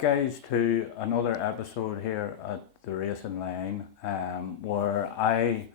back, guys, to another episode here at the Racing Line, where I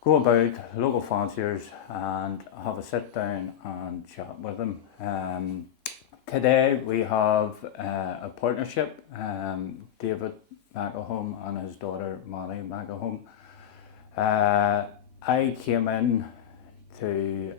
go about local fanciers and have a sit down and chat with them. Today we have a partnership, David Mcelhone and his daughter Maddie Mcelhone. I came in to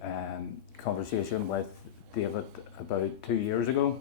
conversation with David about 2 years ago.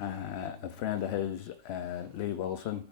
A friend of his, Lee Wilson,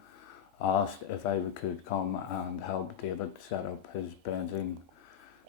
asked if I could come and help David set up his benzene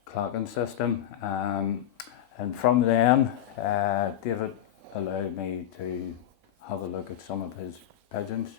clocking system, and from then David allowed me to have a look at some of his pigeons,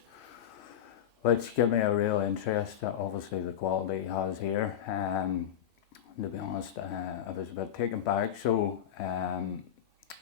which gave me a real interest. Obviously the quality he has here, to be honest, I was a bit taken back, so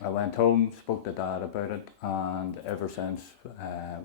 I went home, spoke to Dad about it, and ever since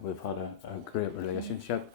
we've had a great relationship.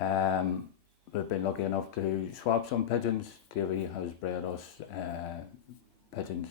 We've been lucky enough to swap some pigeons. Davey has bred us pigeons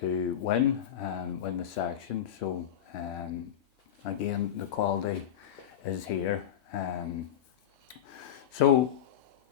to win the section, so again the quality is here. So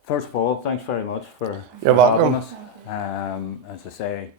first of all, thanks very much for having us. As I say,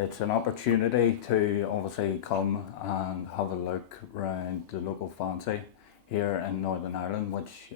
it's an opportunity to obviously come and have a look around the local fancy here in Northern Ireland, which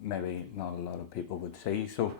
maybe not a lot of people would see. So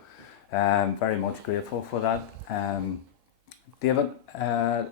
very much grateful for that. David,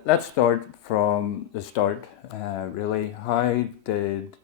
let's start from the start. Really, how did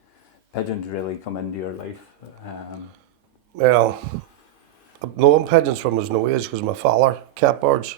pigeons really come into your life? Well, I've known pigeons from as no age because my father kept birds.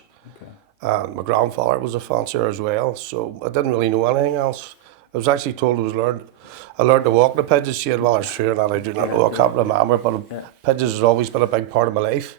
And my grandfather was a fancier as well, so I didn't really know anything else. I was actually told I learned to walk the pigeons shade. Well, it's true, and I do not know, I can't remember, but pigeons has always been a big part of my life.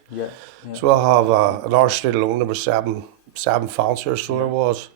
So I have in our street alone there were seven fanciers, so there was.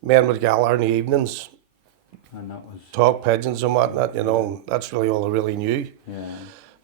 Men would gather in the evenings, And that was talk pigeons and whatnot, that's really all I really knew.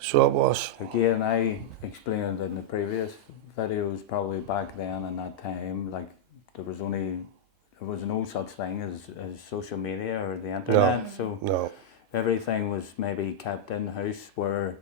So it was. Again, I explained in the previous videos, probably back then in that time, like there was no such thing as social media or the internet. So everything was maybe kept in house, where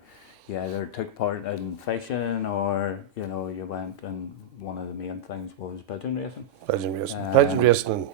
you either took part in fishing or you went, and one of the main things was pigeon racing. Pigeon racing and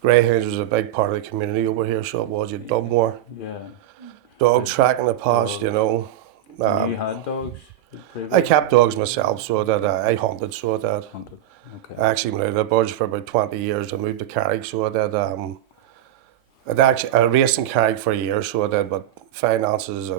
greyhounds was a big part of the community over here, so it was. You'd done more. Dog track in the past, You had dogs? I kept dogs myself, so that I hunted, so I did. Okay. I actually went out of birds for about 20 years. I moved to Carrick, so I did. I raced in Carrick for a year, so I did, but finances,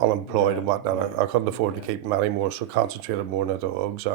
unemployed and whatnot, I couldn't afford to keep them anymore, so concentrated more on the dogs.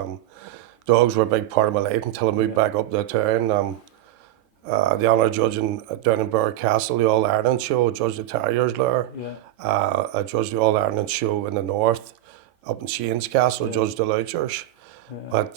Dogs were a big part of my life until I moved back up to town. The honour judging down in Burr Castle, the All Ireland show, I judged the Terriers there. I judged the All Ireland show in the north, up in Shane's Castle, judged the Louchers. But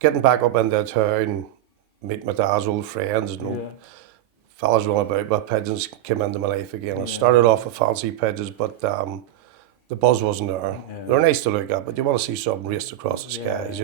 getting back up into town, meet my dad's old friends, fellas running about, but pigeons came into my life again. I started off with fancy pigeons, but the buzz wasn't there. They're nice to look at, but you want to see something raced across the skies,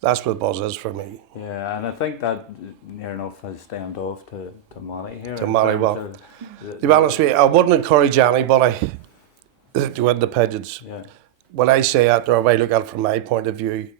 That's where the buzz is for me. Yeah, and I think that near enough has stemmed off to Maddie here. To Maddie, well, to be honest with you, I wouldn't encourage anybody to win the pigeons. When I say that, or when I look at it from my point of view,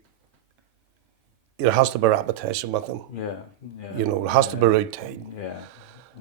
there has to be repetition with them. There has to be routine.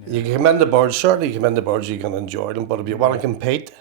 You can come into birds, certainly you come into birds, you can enjoy them, but if you want to compete,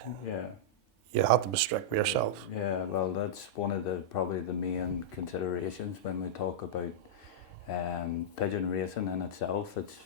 you have to be strict with yourself. Yeah, well, that's one of probably the main considerations when we talk about pigeon racing in itself. It's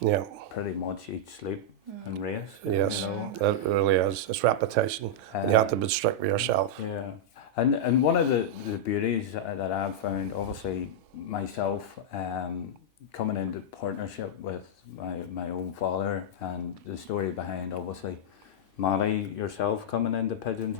pretty much eat, sleep and race. Yes, it really is. It's repetition, and you have to be strict with yourself. Yeah, and one of the beauties that I've found, obviously myself, coming into partnership with my own father, and the story behind obviously Maddie, yourself coming into pigeons,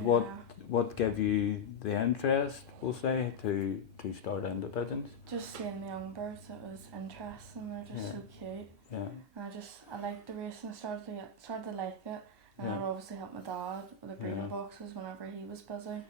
what gave you the interest, we'll say, to start into pigeons? Just seeing the young birds, it was interesting. They're just so cute. And I liked the racing. I started to like it, and I'd obviously help my dad with the breeding boxes whenever he was busy.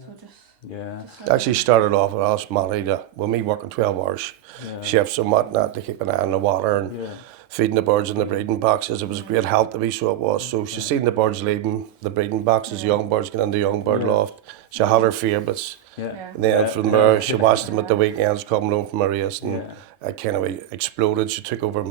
So just actually started off with us, Maddie, with me working 12 hours shifts and whatnot to keep an eye on the water, and feeding the birds in the breeding boxes. It was a great help to me, so it was. So she seen the birds leaving the breeding boxes, young birds getting in the young bird loft. She had her favourites. And then from there, she watched them at the weekends coming home from a race, and it kind of exploded. She took over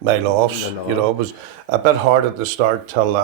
my lofts. You know, it was a bit hard at the start till,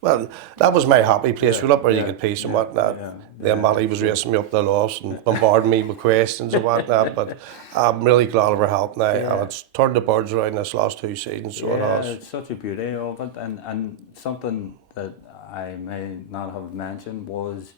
well, that was my happy place. We're up where you could peace and whatnot. Then Maddie was racing me up the lofts and bombarding me with questions and whatnot. But I'm really glad of her help now, and it's turned the birds around this last 2 seasons. So it has. It's such a beauty of it, and something that I may not have mentioned was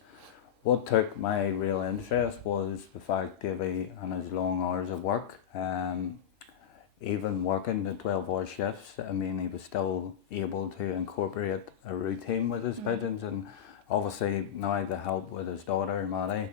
what took my real interest was the fact Davy and his long hours of work. Even working the 12-hour shifts, I mean, he was still able to incorporate a routine with his pigeons, and obviously now the help with his daughter Maddie,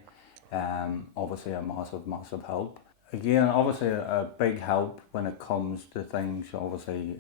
obviously a massive help. Again, obviously a big help when it comes to things, obviously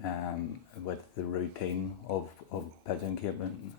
with the routine of pigeon keeping.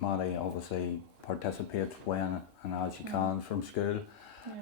Maddie obviously participates when and as she can from school,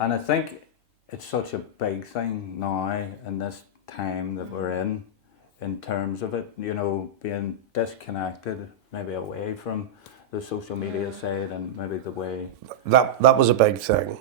and I think it's such a big thing now in this time that we're in terms of it, you know, being disconnected, maybe away from the social media side and maybe the way... That was a big thing.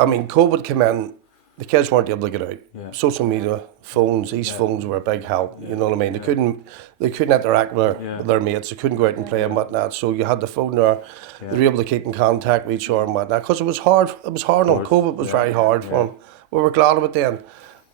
I mean, COVID came in, the kids weren't able to get out. Social media, phones, these phones were a big help, you know what I mean? They couldn't interact with their mates, they couldn't go out and play and whatnot, so you had the phone there, they were able to keep in contact with each other and whatnot, because it was hard on COVID was very hard for them. We were glad of it then.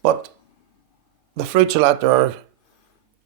But the fruits of that there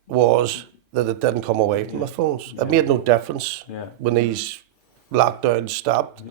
was that it didn't come away from the phones. It made no difference when these lockdowns stopped.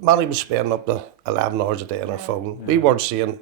Maddie was spending up to 11 hours a day on her phone. We weren't seeing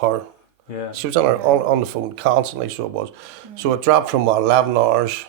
her. She was on the phone constantly, so it was. So it dropped from 11 hours.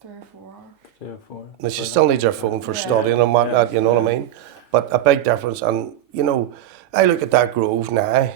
3 or 4 hours. 3 or 4. And she still needs her phone for studying and whatnot, you know what I mean? But a big difference. And, you know, I look at that grove now.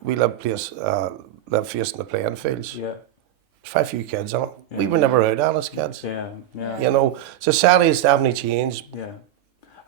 We live facing the playing fields. There's very few kids on it. We were never out on as kids. You know, society has definitely changed.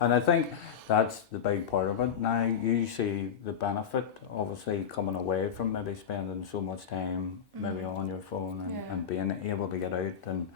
And I think that's the big part of it. Now you see the benefit, obviously, coming away from maybe spending so much time maybe on your phone and being able to get out and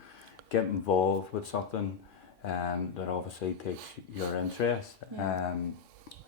get involved with something that obviously takes your interest. And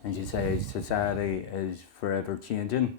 you say society is forever changing.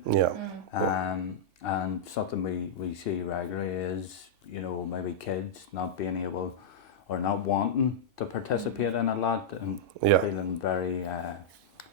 And something we see regularly is, you know, maybe kids not being able or not wanting to participate in a lot and feeling very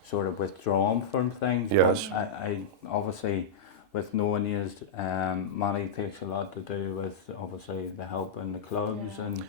sort of withdrawn from things. But I obviously, with knowing you, Maddie takes a lot to do with obviously the help in the clubs and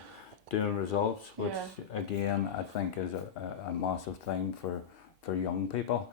doing results, which again I think is a massive thing for young people.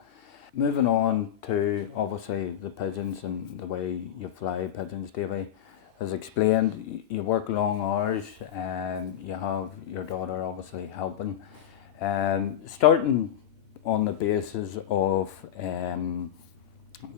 Moving on to obviously the pigeons and the way you fly pigeons, Davy. As explained, you work long hours and you have your daughter obviously helping. Starting on the basis of,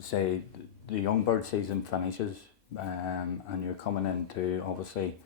say, the young bird season finishes and you're coming into obviously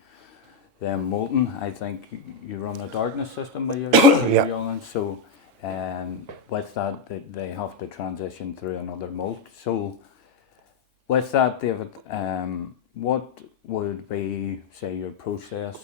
Moulting. I think you run a darkness system with your young ones, so with that they have to transition through another molt. So with that, David, what would be, say, your process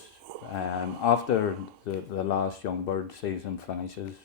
after the last young bird season finishes?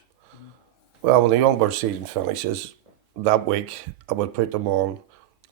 Well, when the young bird season finishes, that week I would put them on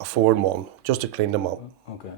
a 4-in-1 just to clean them up.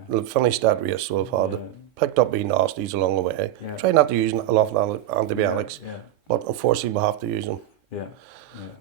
They'll finish that race, so I've had picked up wee nasties along the way. Try not to use a lot of antibiotics, but unfortunately we have to use them.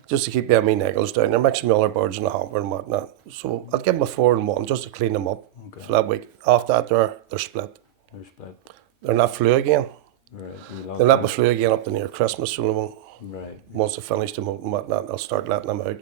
Just to keep them wee niggles down. They're mixing with other birds in the hamper and whatnot. So I'd give them a 4-in-1 just to clean them up for that week. After that, they're split. They're not flu again. They'll not be flu again up to near Christmas, so they won't. Once they finish them up and whatnot, I'll start letting them out.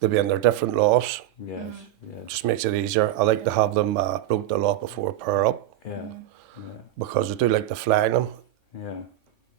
They'll be in their different lofts. Just makes it easier. I like to have them broke the loft before pair up. Because I do like to fly them.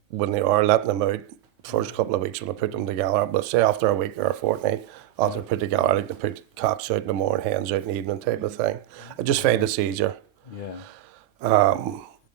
When they are letting them out, first couple of weeks when I put them together, but say after a week or a fortnight, after I put together, I like to put cocks out in the morning, hens out in the evening type of thing. I just find it's easier.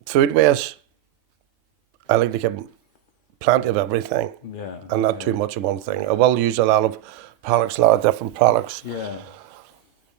Food wise, I like to give them plenty of everything and not too much of one thing. I will use a lot of products, a lot of different products.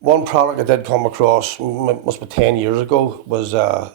One product I did come across, must be 10 years ago, was the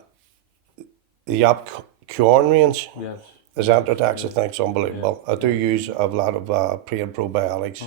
Yap Corn range. Yes. His Entertax, I think, is unbelievable. I do use a lot of pre and probiotics,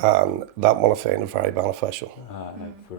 and that one I find very beneficial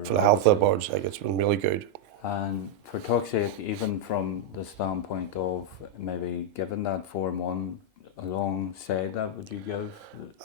for the health of the birds. Like, it's been really good. And for talk's sake, even from the standpoint of maybe giving that form one alongside that, would you give?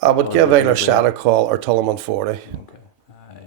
I would give either Satacol or Tulliman 40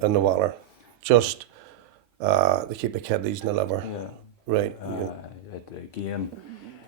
in the water, just to keep the kidneys in the liver. Yeah. Right. Again,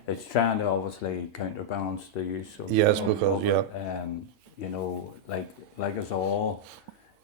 it's trying to obviously counterbalance the use of. Yes, because you know, like us all,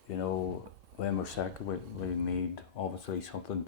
you know, when we're sick, we need obviously something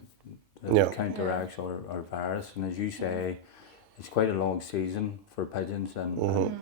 that counteracts our virus. And as you say, it's quite a long season for pigeons, and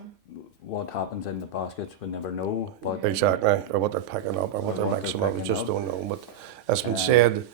what happens in the baskets we never know. But exactly, or what they're picking up, or what they're mixing up, we just don't know. But it's been said,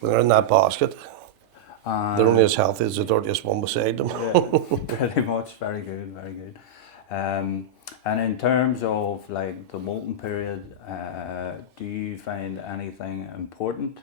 when they're in that basket, they're only as healthy as the dirtiest one beside them. Yeah, pretty much. Very good, very good. And in terms of like the molting period, do you find anything important?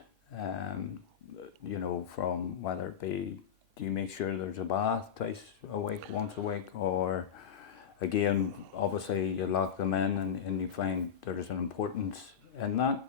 You know, from whether it be, do you make sure there's a bath twice a week, once a week, or again, obviously you lock them in and you find there's an importance in that?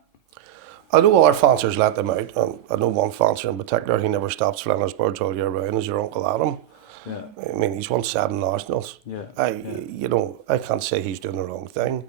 I know all our fanciers let them out, and I know one fancier in particular, he never stops flying his birds all year round, is your Uncle Adam. Yeah. I mean, he's won 7 nationals. Yeah. You know, I can't say he's doing the wrong thing,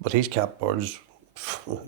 but he's kept birds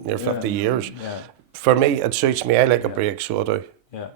near 50 years. Yeah. For me, it suits me. I like a break, so I do. Yeah.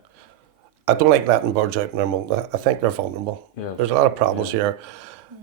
I don't like letting birds out in their molt. I think they're vulnerable. Yeah. There's a lot of problems here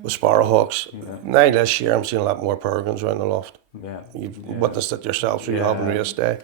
with sparrowhawks. Now this year I'm seeing a lot more peregrines around the loft. Yeah. You've witnessed it yourself, so you have on race day.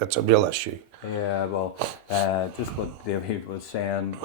It's a real issue. Yeah, well, just what David was saying,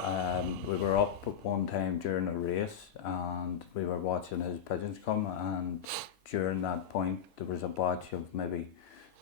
we were up at one time during a race and we were watching his pigeons come, and during that point there was a batch of maybe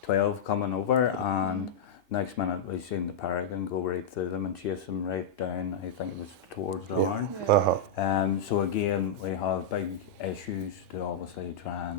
12 coming over, and next minute we seen the peregrine go right through them and chase them right down. I think it was towards the horn. So again, we have big issues to obviously try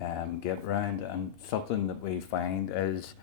and get round, and something that we find is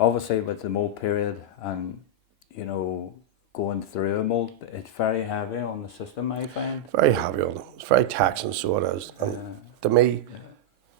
obviously with the molt period and, you know, going through a molt, it's very heavy on the system, I find. Very heavy on them. It's very taxing, so it is. And to me,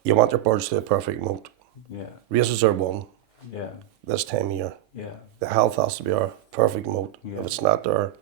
you want your birds to a perfect molt. Yeah. Races are won. Yeah. This time of year. Yeah. The health has to be our perfect molt. Yeah. If it's not there,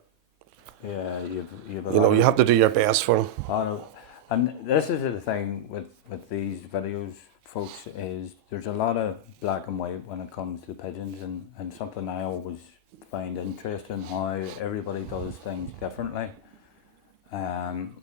you've you know, you have to do your best for them. I know. And this is the thing with these videos, folks, is there's a lot of black and white when it comes to pigeons, and something I always find interesting, how everybody does things differently.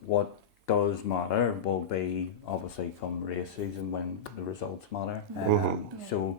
What does matter will be obviously come race season when the results matter. So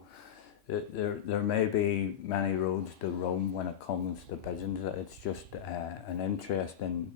there may be many roads to roam when it comes to pigeons. It's just an interesting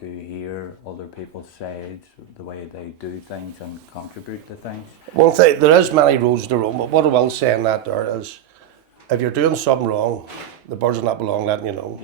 to hear other people's sides, the way they do things and contribute to things. One thing, there is many roads to roam, but what I will say in that there is, if you're doing something wrong, the birds will not belong letting you know.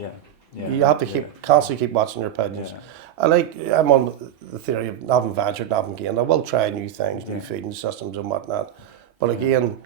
You have to constantly keep watching your pigeons. I'm on the theory of nothing ventured, nothing gained. I will try new things, new feeding systems and whatnot, but again,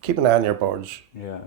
keep an eye on your birds. Yeah.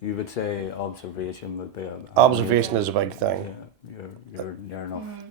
You would say observation would be observation is a big thing. Yeah, you're enough.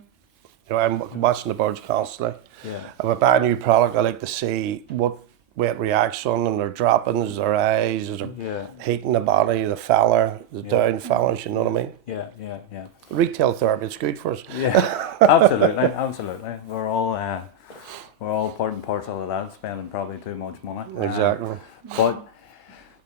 You know, I'm watching the birds constantly. Yeah. If I buy a new product, I like to see what way it reacts on them, their droppings, their eyes, their heat in the body, the feller, the down fellers, you know what I mean? Yeah. Retail therapy, it's good for us. Yeah, absolutely. We're all part and parcel of that, spending probably too much money. Exactly. But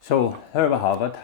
so there we have it.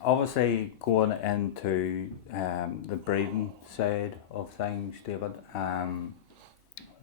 Obviously going into the breeding side of things, David,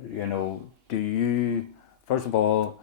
you know, do you, first of all,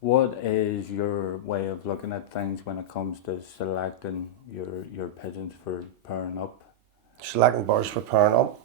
what is your way of looking at things when it comes to selecting your pigeons for pairing up? Selecting birds for pairing up?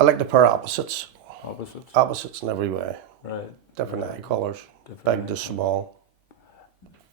I like to pair opposites. Opposites? Opposites in every way. Right. Different eye colours. Big to small.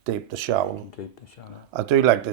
Deep to shallow. Deep to shallow. I do like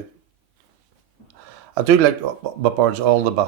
my birds all to be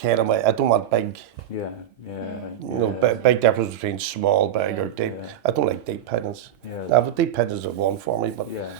kind of I don't want big. Yeah. You know, big difference between small, big, or deep. Yeah. I don't like deep pigeons. Yeah. Now, the deep pigeons are one for me, but Yeah.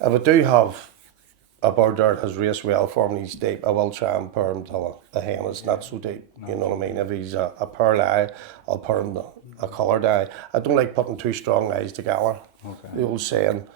if I do have a bird there that has raced well for me and he's deep, I will try and pair him to a hen that's not so deep. You know what I mean? If he's a pearl eye, I'll pair him to a coloured eye. I don't like putting two strong eyes together. Okay. The old saying,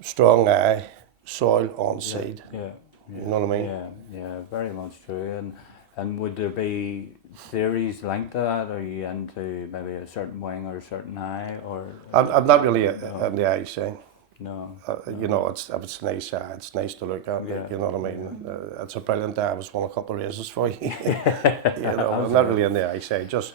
strong eye, soil on seed. Yeah. You know what I mean? Yeah, very much true. And would there be theories linked to that? Are you into maybe a certain wing or a certain eye, or? I'm not really in the eye saying. No. You know, if it's a nice eye, it's nice to look at. Yeah. You know what I mean? It's a brilliant eye. I was won a couple of races for you. You know, I'm not really in the eye side. Just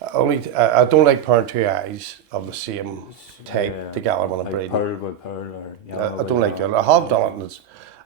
I don't like pairing two eyes of the same type together when I'm breeding. Pearl with pearl, or I don't like it. I have done it, and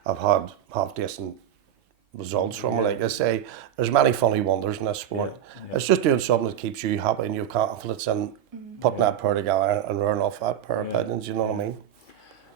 I've had half decent results from it. Like I say, there's many funny wonders in this sport. It's just doing something that keeps you happy and you have confidence in putting that pair together and running off that pair of pigeons. You know what I mean?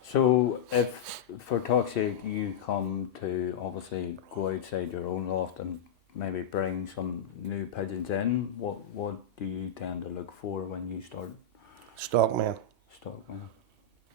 So if, for talk's sake, you come to obviously go outside your own loft and maybe bring some new pigeons in, what do you tend to look for when you start Stock man. stocking?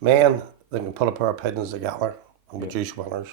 Men that can put a pair of pigeons together and produce winners.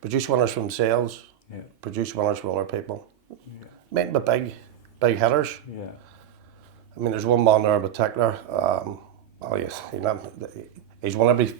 Produce winners for themselves, produce winners for other people. Men with big hitters. Yeah. I mean, there's one man there in particular. He's won every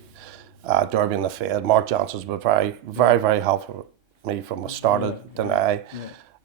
derby in the Fed. Mark Johnson's been very helpful me from the start of the night.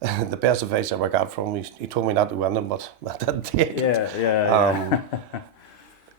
The best advice I ever got from him, he told me not to win them, but I didn't take it.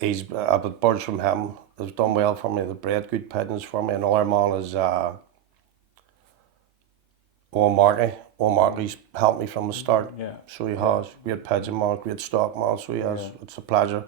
I've had birds from him. Has done well for me. They've bred good pigeons for me. Another man is Owen Markey. Owen Markey's helped me from the start. So he has. Great pigeon man, great stock man, so he has. It's a pleasure.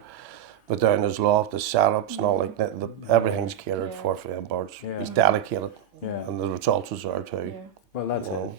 But down his loft, his setups and all like that, everything's catered for them birds. He's dedicated. And the results is there too. Well, that's it.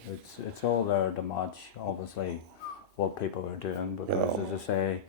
It's all there to match, obviously, what people are doing. Because, as I say,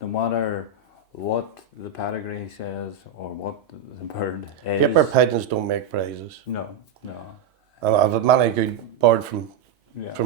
no matter what the pedigree says or what the bird is. Paper pigeons don't make prizes. No. And I've had many good bird from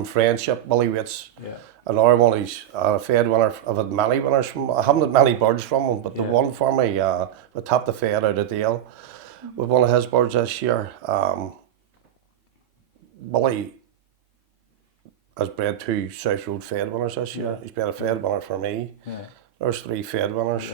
friendship, Billy Waits. Another one, he's a Fed winner. I've had many winners from. I haven't had many birds from him, but the one for me, I tapped the Fed out of Dale with one of his birds this year. Billy has bred two South Road Fed winners this year. He's bred a Fed winner for me. There's 3 Fed winners.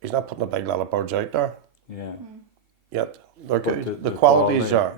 He's not putting a big lot of birds out there. Yet they're good. The qualities are.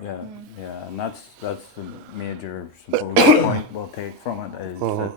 And that's the major suppose point we'll take from it is that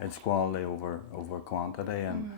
it's quality over quantity. And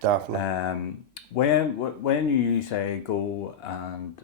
definitely. When you say go and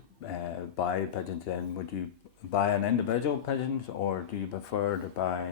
buy pigeons in, would you buy an individual pigeons, or do you prefer to buy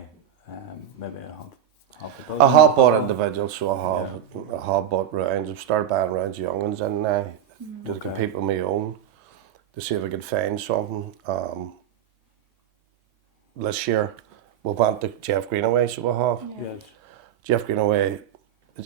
maybe half a dozen? I have bought individuals, so I have bought rounds. I've started buying rounds of young ones in now to compete with my own, to see if I could find something. This year we went to Jeff Greenaway, so we have. Jeff Greenaway,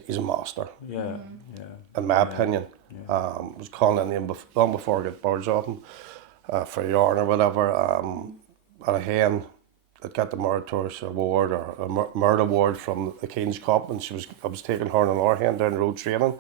he's a master. In my opinion. I was calling in long before I got birds off him for a yarn or whatever. At a hen that got the Meritorious Award or a Merit Award from the King's Cup, and I was taking her and another hen down the road training.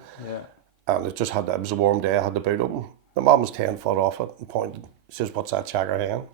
And it was a warm day, I had the boot open. The mum was 10 foot off it and pointed. He says, "What's that checker hen?"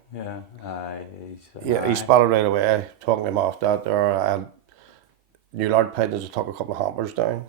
He spotted right away, talking him off that there. And New Lord pigeons, I took a couple of hampers down.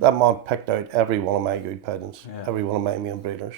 That man picked out every one of my good pigeons, every one of my main breeders.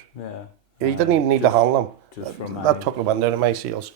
He didn't even need to handle them. That took the wind out of my sails.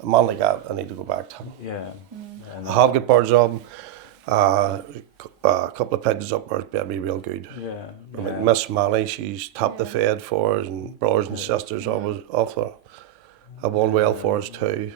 A man like that, I need to go back to him. I have got birds on. A couple of pigeons up there better be real good. I mean, Miss Manny, she's tapped the Fed for us, and brothers and sisters always off there. Have won well for us too.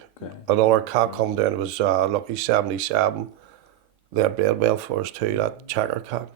Another cat come down was Lucky 77. They bred well for us too, that checker cat.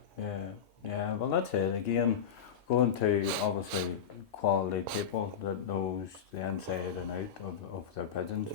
Well, that's it. Again, going to obviously quality people that knows the inside and out of their pigeons.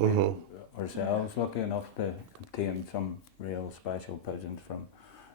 Ourselves lucky enough to obtain some real special pigeons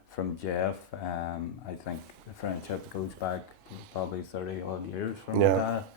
from Jeff. I think the friendship goes back probably 30 odd years from that.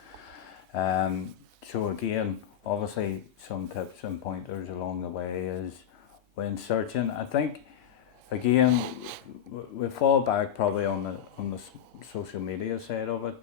So again, obviously some tips and pointers along the way is when searching. I think again we fall back probably on the social media side of it.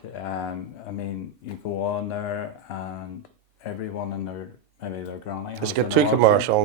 I mean, you go on there and everyone in their granny has It's get an too odd commercial.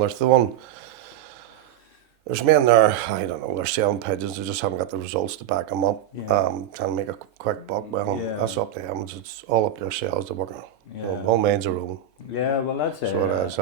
There's men there, I don't know, they're selling pigeons, they just haven't got the results to back them up. Yeah. Trying to make a quick buck. Well, Yeah. that's up to them. It's all up to themselves to work on. Yeah. All man's their own. Yeah, well that's it. So it is.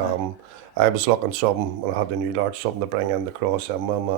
I was looking something when I had the new large, something to bring in the cross in them.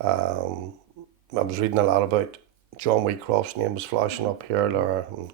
I was reading a lot about John Wheatcroft's name was flashing up here there. And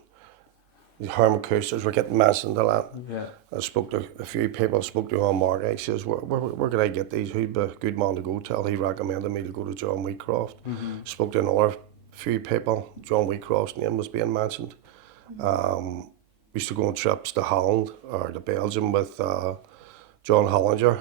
the Herman Coasters were getting mentioned a lot. Yeah. I spoke to a few people, I spoke to Mark. He says, where can I get these? Who'd be a good man to go to? He recommended me to go to John Wheatcroft. Spoke to another few people. John Wheatcroft's name was being mentioned. Used to go on trips to Holland or to Belgium with John Hollinger.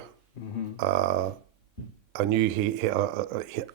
I knew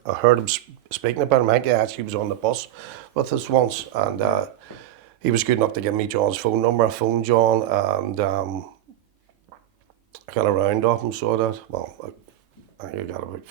I heard him speaking about him. I think he actually was on the bus with us once, and he was good enough to give me John's phone number. I phoned John, and I got a round off him, so that, well, I think I got about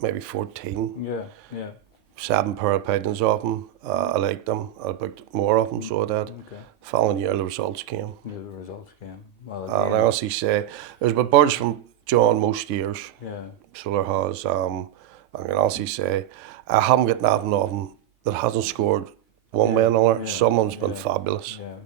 maybe 14. Yeah, yeah. 7 pair of pigeons off him. I liked them. I booked more of them, so I did. Okay. Following year, the results came. Yeah, the results came. Well, And I honestly say, there's been birds from John most years. yeah. So there has. I can honestly say, I haven't got nothing of them that hasn't scored one way or another. Yeah, Someone's been yeah, fabulous. Yeah.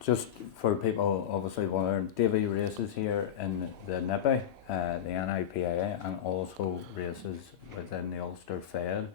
Just for people obviously wondering, David races here in the NIPI, the NIPIA, and also races within the Ulster Fed.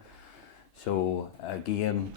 So again,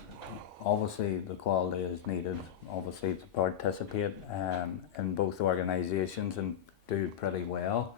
obviously the quality is needed, obviously, to participate in both organisations and do pretty well.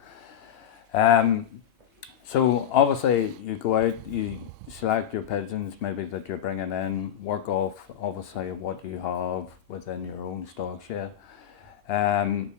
So obviously you go out, you select your pigeons maybe that you're bringing in, work off obviously what you have within your own stock shed. Come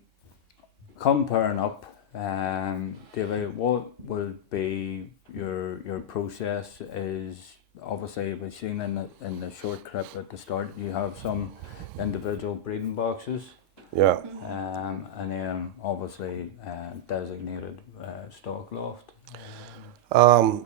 pairing up, David, what would be your process? Is obviously we've seen in the short clip at the start you have some individual breeding boxes. Yeah. And then obviously designated stock loft.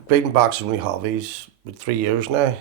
Breeding boxes only have these with 3 years now.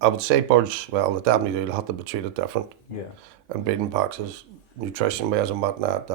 I would say birds, well, they definitely do have to be treated different. Yeah. And breeding boxes, nutrition wise and whatnot,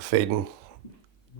feeding,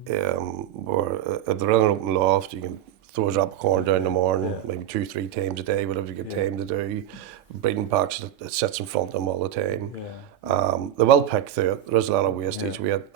or if they're in an open loft, you can throw a drop of corn down in the morning, maybe 2-3 times a day, whatever you get time to do. Breeding box that sits in front of them all the time. Yeah. They will pick through it. There is a lot of wastage with it.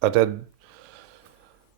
I did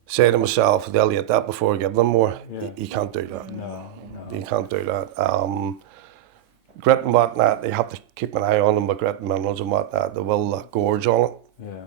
say to myself, they'll eat that before I give them more. Yeah. You can't do that. No. You can't do that. Grit and whatnot, you have to keep an eye on them with grit and minerals and whatnot. They will gorge on it. Yeah.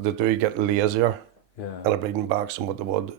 They do get lazier Yeah. in a breeding box than what they would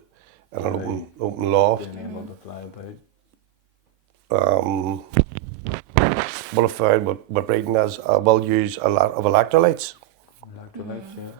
in an open loft. Being able to fly about. What I found with breeding is I will use a lot of electrolytes. Electrolytes, yeah.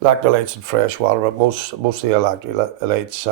Electrolytes in fresh water, but most of the electrolytes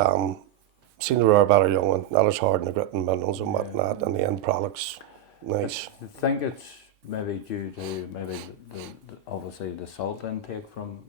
seem to rear better young one, not as hard in the grit and minerals and whatnot, and the end products nice. I think it's maybe due to maybe the obviously the salt intake from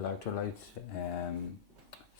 electrolytes.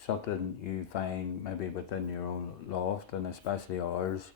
Something you find maybe within your own loft, and especially ours,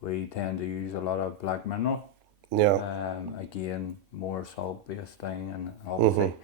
we tend to use a lot of black mineral. Yeah. Again, more salt based thing, and obviously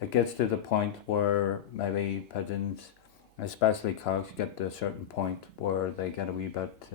it gets to the point where maybe pigeons, especially cocks, get to a certain point where they get a wee bit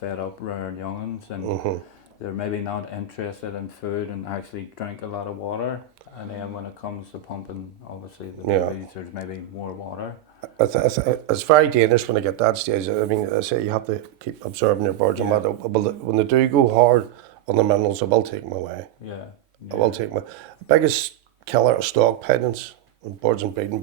fed up rearing young ones, and they're maybe not interested in food and actually drink a lot of water. And then when it comes to pumping, obviously the babies, there's maybe more water. It's very dangerous when they get that stage. I mean, I say you have to keep observing your birds and whatnot. But when they do go hard on the minerals, I will take them away. Yeah. I will take them away. The biggest killer of stock pigeons and birds and breeding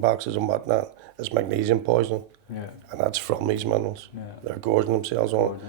boxes and whatnot is magnesium poisoning. Yeah. And that's from these minerals. Yeah. They're gorging themselves on.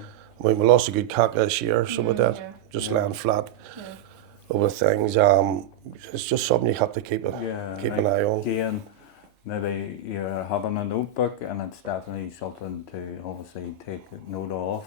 I mean, we lost a good cock this year, so with that, just laying flat over things. It's just something you have to keep an eye on. Again, maybe you're having a notebook, and it's definitely something to obviously take note of.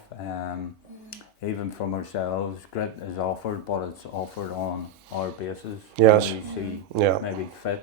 Even from ourselves, grit is offered, but it's offered on our basis. Yes. We see Yeah. maybe fit.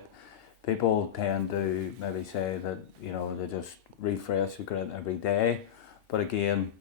people tend to maybe say that, you know, they just refresh the grid every day, but again,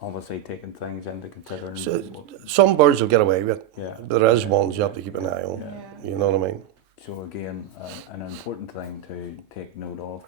obviously taking things into consideration. So, some birds will get away with it. Yeah. But there is ones you have to keep an eye on. Yeah. You know what I mean? So again, an important thing to take note of.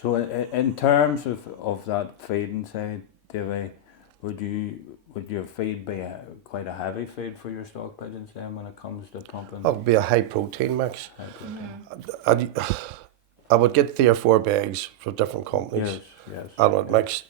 So in terms of that feeding side, Davey, would your feed be quite a heavy feed for your stock pigeons then when it comes to pumping? It would be a high protein mix. High protein. I would get 3 or 4 bags from different companies. Yes. I would mix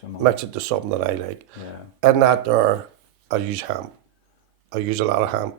them up. it to something that I like. Yeah. In that there, I use hemp. I use a lot of hemp.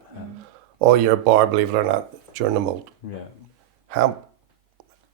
All year bar, believe it or not, during the molt. Yeah.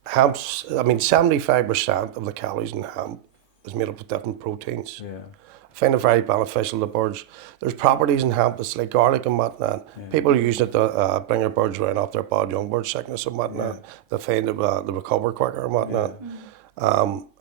Hemp's, I mean, 75% of the calories in hemp is made up of different proteins. Yeah. I find it very beneficial to birds. There's properties in hemp that's like garlic and whatnot. Yeah. People are using it to bring their birds around off their bad young bird sickness and whatnot. Yeah. They find they recover quicker and whatnot.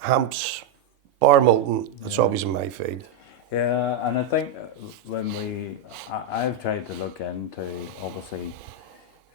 Hemp's, bar molten, it's always in my feed. Yeah, and I think I've tried to look into, obviously,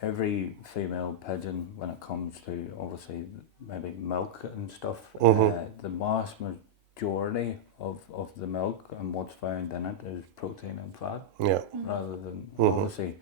every female pigeon when it comes to, obviously, maybe milk and stuff. The vast majority of the milk and what's found in it is protein and fat. Yeah. Rather than, obviously,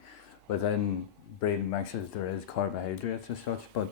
within breeding mixes there is carbohydrates as such, but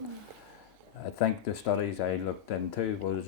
I think the studies I looked into was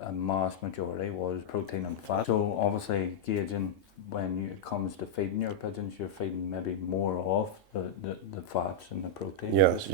a mass majority was protein and fat. So obviously gauging when it comes to feeding your pigeons, you're feeding maybe more of the fats and the protein. Yes.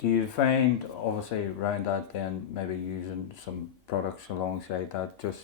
Do you find obviously around that then maybe using some products alongside that just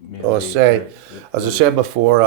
maybe Well, as I said before,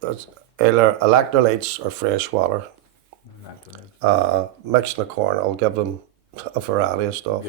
there's either electrolytes or fresh water. Mixing the corn, I'll give them a variety of stuff.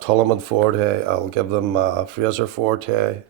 Tulliman Forte, I'll give them Fraser Forte.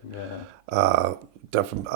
Different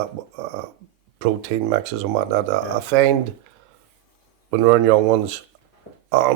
protein mixes and whatnot. I find when we're in young ones,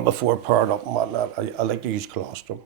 before paired up and whatnot, I like to use colostrum.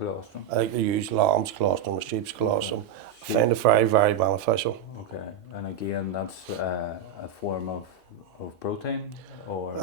I like to use lamb's colostrum or sheep's colostrum. I find it very, very beneficial. Okay, and again, that's a form of protein, or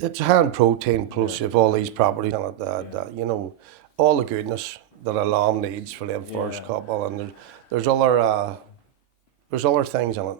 it's hand protein plus you have all these properties in it that you know, all the goodness that a lamb needs for them first couple, and there's other things in it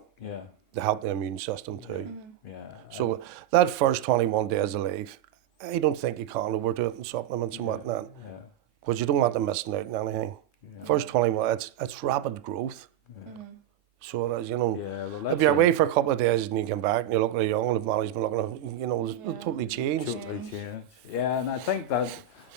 to help the immune system too. So that first 21 days of life, I don't think you can overdo it in supplements and whatnot, because you don't want them missing out on anything. First 21, it's rapid growth. So it is, you know, if you're away for a couple of days and you come back and you look at a young and the Maddie's been looking, you know, it's totally changed. Yeah, and I think that,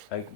like,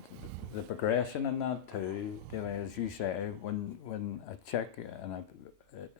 the progression in that too, you know, as you say, when a chick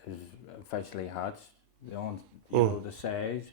is officially hatched, you know, the size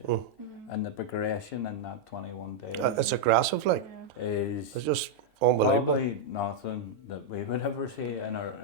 and the progression in that 21 days. It's aggressive, like. It's just unbelievable. Probably nothing that we would ever see in our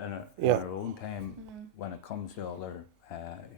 own time when it comes to other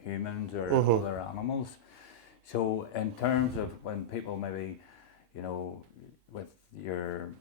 humans or other animals. So in terms of when people maybe, you know, with your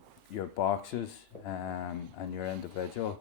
boxes and your individual,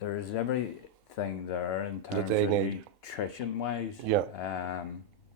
there's everything there in terms of nutrition wise.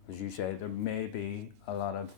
As you say, there may be a lot of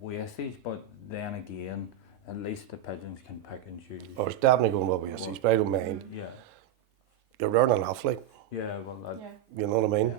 wastage, but then again, at least the pigeons can pick and choose. Oh, it's definitely going to be wastage, but I don't mind. You're learning enough, like. You know what I mean?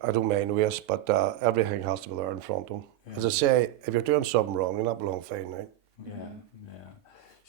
I don't mind waste, but everything has to be learned from them. As I say, if you're doing something wrong, you're not belong fine now.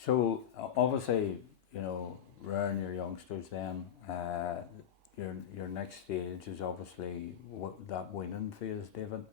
So obviously, you know, rearing your youngsters then, your next stage is obviously that weaning phase, David.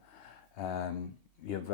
You've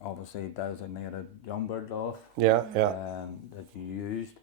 obviously designated young bird loft that you used,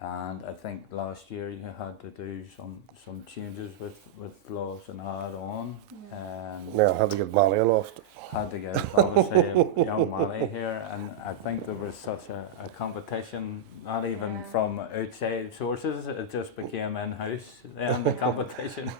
and I think last year you had to do some changes with lofts and add on. I had to get Maddie a loft. Had to get obviously young Maddie here, and I think there was such a competition, not even from outside sources, it just became in-house then, the competition.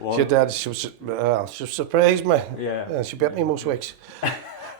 Well, she did, she surprised me. She beat me most weeks.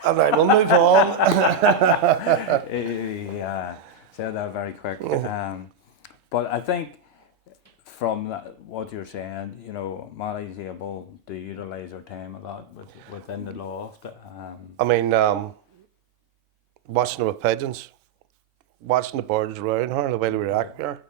And I will move on. Said that very quick. But I think from that, what you're saying, you know, Maddie's able to utilise her time a lot within the loft. I mean, watching her with pigeons, watching the birds around her, the way they react there,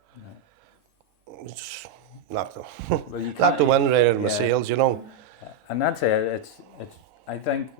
it's knocked the, Well, you knocked the can't- wind right out of my yeah. sails, you know. And that's it. It's. I think,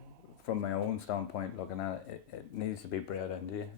from my own standpoint, looking at it, it needs to be bred into you.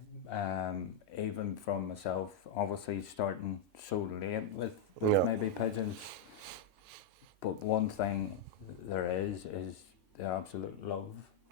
Even from myself, obviously starting so late with Yeah. maybe pigeons. But one thing there is the absolute love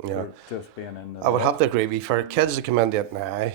Yeah. for just being in the. I would have to agree with you. For kids that come in at now,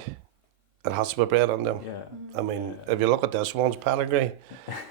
it has to be bred on them. Yeah. I mean, if you look at this one's pedigree,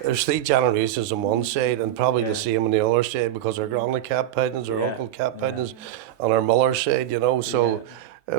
there's 3 generations on one side and probably the same on the other side, because her granny kept pigeons, her uncle kept pigeons on her mother's side, you know. So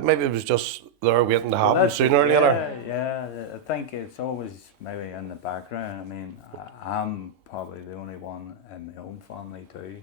maybe it was just there waiting to happen sooner or later. Yeah, I think it's always maybe in the background. I mean, I'm probably the only one in my own family too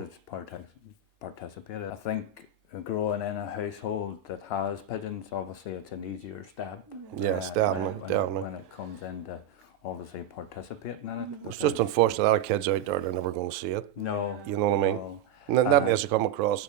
that's participated. I think growing in a household that has pigeons, obviously it's an easier step. Yes, definitely. When it comes into obviously participating in it. It's just unfortunate a lot of kids out there, they're never going to see it. No. You know what I mean? No. And that needs to come across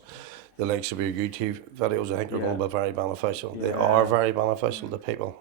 the likes of your YouTube videos. I think are going to be very beneficial. They are very beneficial to people.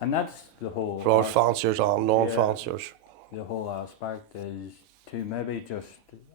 And that's the whole... For our fanciers and non-fanciers. The whole aspect is to maybe just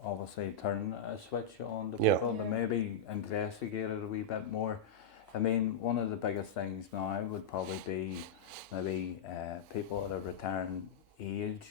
obviously turn a switch on to people, to maybe investigate it a wee bit more. I mean, one of the biggest things now would probably be maybe people at a retiring age,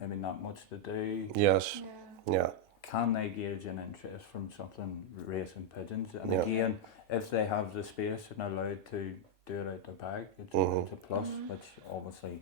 maybe not much to do. Yes. Yeah. Can they gauge an interest from something racing pigeons? And again, if they have the space and are allowed to do it out their bag, it's a plus, which obviously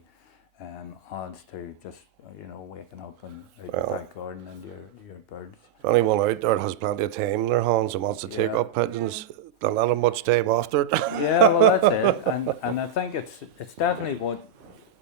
adds to just, you know, waking up and out the back garden and your birds. If anyone out there has plenty of time in their hands and wants to take up pigeons, they'll not have much time after it. Yeah, well that's it. And I think it's definitely what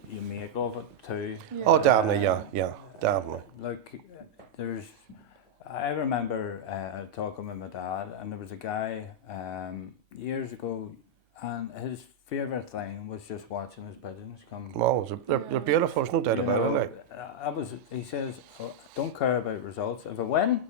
you make of it too. Yeah. Oh, definitely, yeah, definitely. Like, I remember talking with my dad, and there was a guy years ago, and his favourite thing was just watching his pigeons come. Well, they're beautiful, there's no doubt about it. Like. He says, "Oh, I don't care about results. If I win,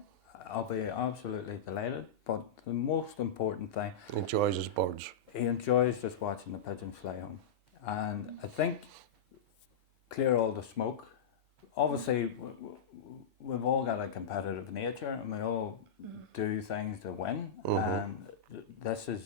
I'll be absolutely delighted. But the most important thing, He enjoys his birds. he enjoys just watching the pigeons fly home. And I think clear all the smoke. Obviously, we've all got a competitive nature, and we all do things to win. And this is,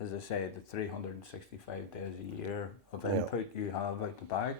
as I say, the 365 days a year of input you have out the bag.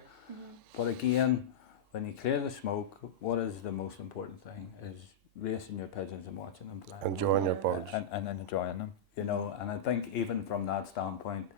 But again, when you clear the smoke, what is the most important thing is racing your pigeons and watching them fly. Enjoying your birds. And enjoying them, you know. And I think even from that standpoint,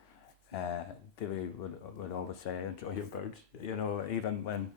Davey would always say, enjoy your birds, you know, even when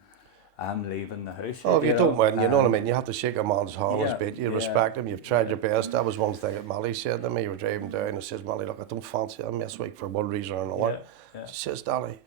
I'm leaving the house. Oh, if you don't win, you know what I mean? You have to shake a man's hand and speak. You respect him, you've tried your best. That was one thing that Molly said to me. You were driving down and says, Molly, look, I don't fancy them this week for one reason or another. She says, Daddy,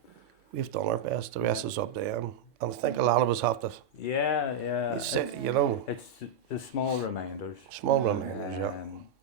we've done our best, the rest is up to them. And I think a lot of us have to, you know. It's the small reminders.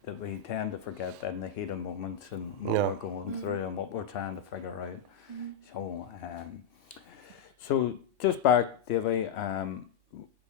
That we tend to forget in the heat of moments and what we're going through and what we're trying to figure out. So just back, Davey,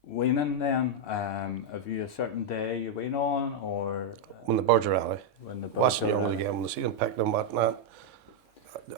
weaning then, have you a certain day you wean on, or? When the birds are out, watching are young out. again, when they see them pick them, whatnot,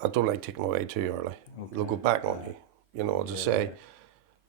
I don't like taking them away too early. They'll go back on you. You know, as I say,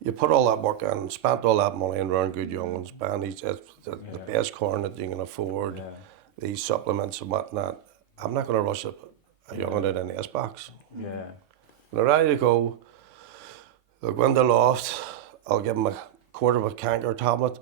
you put all that work in, spent all that money on around good young ones, buying these, the best corn that you can afford, these supplements and whatnot. I'm not going to rush a young one out in the S-box. Yeah. When they're ready to go, they'll go in the loft, I'll give them a quarter of a canker tablet,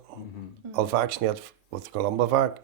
I'll vaccinate with Columbavac.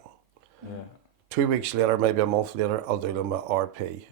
2 weeks later, maybe a month later, I'll do them with RP.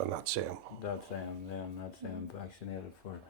And that's them. That's them vaccinated for.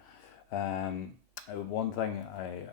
One thing I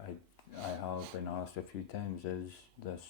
have been asked a few times is this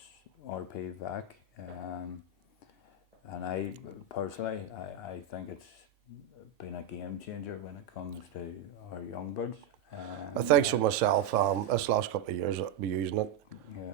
RP vac, and I personally I think it's been a game changer when it comes to our young birds. I think so myself. This last couple of years I've been using it.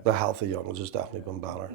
The health of young ones has definitely been better.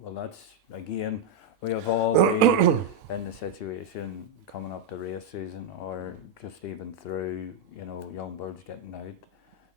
Well, that's again, we have all been in the situation coming up to race season, or just even through, you know, young birds getting out.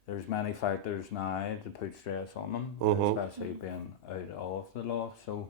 there's many factors now to put stress on them, especially being out of the loft. So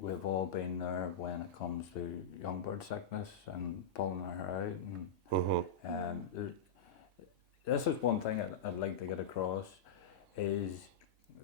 we've all been there when it comes to young bird sickness and pulling their hair out. And this is one thing I'd like to get across, is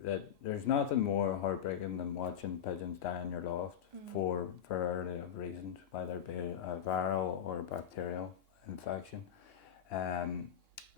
that there's nothing more heartbreaking than watching pigeons die in your loft for a variety of reasons, whether it be a viral or a bacterial infection.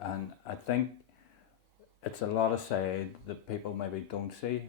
And I think it's a lot of side that people maybe don't see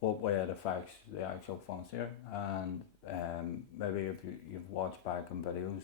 what way it affects the actual fancier. And maybe if you've watched back on videos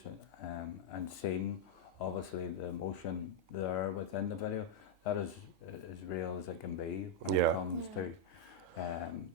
and seen obviously the emotion there within the video, that is as real as it can be when it comes to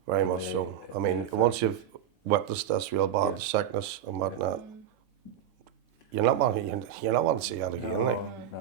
very much so. I mean, once you've witnessed this real bad sickness and whatnot, you're not want to see that again.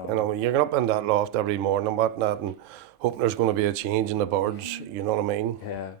You know, you're going up in that loft every morning and whatnot, and hoping there's going to be a change in the birds. You know what I mean? Yeah,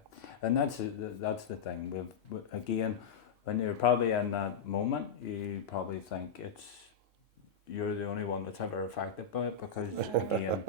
and that's the thing. Again, when you're probably in that moment, you probably think you're the only one that's ever affected by it, because again,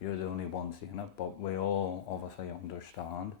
you're the only one seeing it. But we all obviously understand.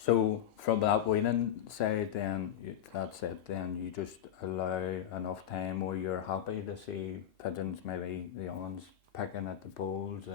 So from that weaning side, then that's it. Then you just allow enough time where you're happy to see pigeons, maybe the young ones picking at the poles,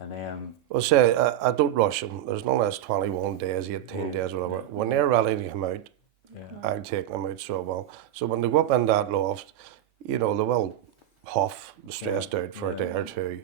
and then. Well, say I don't rush them. There's no less 21 days, 18 days, whatever. When they're ready to come out, I take them out so well. So when they go up in that loft, you know, they will huff, stressed out for a day or two.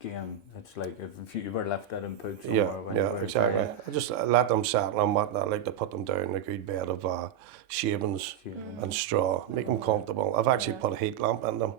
Again, it's like if you were left out and put somewhere. Exactly. I just let them settle and whatnot. I like to put them down in a good bed of shavings and straw, make them comfortable. I've actually put a heat lamp in them,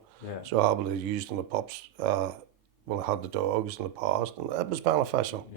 so I would have used in the pups when I had the dogs in the past, and it was beneficial.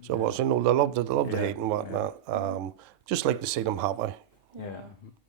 So it was, you know, they loved the heat and whatnot. Just like to see them happy. Yeah,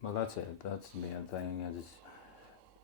well, that's it. That's the main thing. Is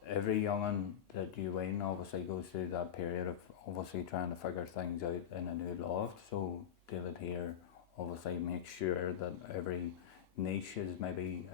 every young'un that you wean obviously goes through that period of obviously trying to figure things out in a new loft. So David here obviously makes sure that every niche is maybe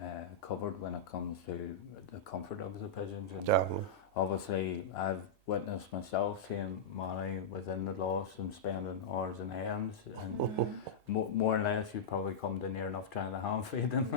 covered when it comes to the comfort of the pigeons. And definitely. Obviously, I've witnessed myself seeing Maddie within the lofts and spending hours in hens, and more or less you probably come to near enough trying to hand feed them.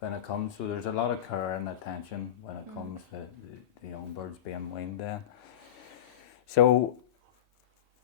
When it comes, so there's a lot of care and attention when it comes to the young birds being weaned then. So,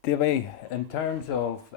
Davey, in terms of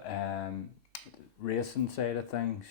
racing side of things,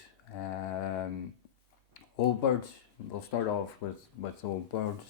old birds, we'll start off with old birds.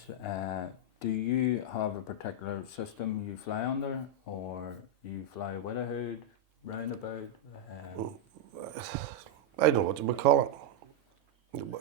Do you have a particular system you fly under, or you fly with a hood, roundabout? I don't know what you would call it.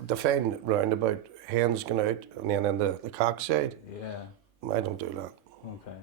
Define roundabout, hens going out and then in the cock side. Yeah. I don't do that. Okay.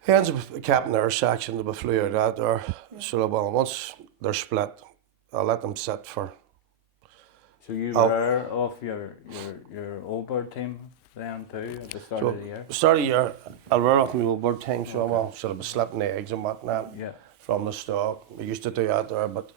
Hens are kept in their section to be flew out at there. So well, once they're split, I'll let them sit for. So you were off your old bird team then too at the start of the year? Start of the year, I'll wear off my old bird team, so I will sort of be slipping eggs and whatnot from the stock. We used to do that there, but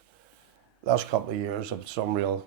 last couple of years I've some real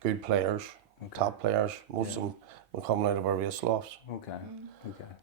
good players, top players. Most of them were coming out of our race lofts. Okay.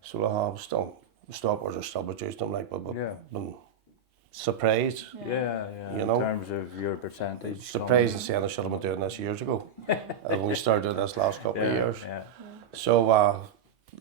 So I have still stockers are still producing them, like, but been surprised. Yeah. You in know, terms of your percentage. surprised and saying I should have been doing this years ago. I've only started doing this last couple of years. Yeah. So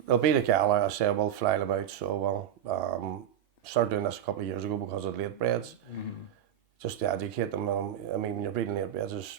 they'll be the gala. I say we'll fly them out. So we'll start doing this a couple of years ago because of late breds. Just to educate them. I mean, when you're breeding late breds, there's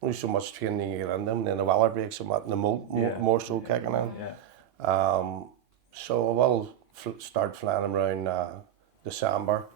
only so much training you get in them. Then the weller breaks and what, and the molt more so kicking in. So I will start flying them around December.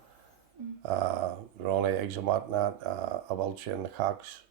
They're on eggs and whatnot. I will train the cocks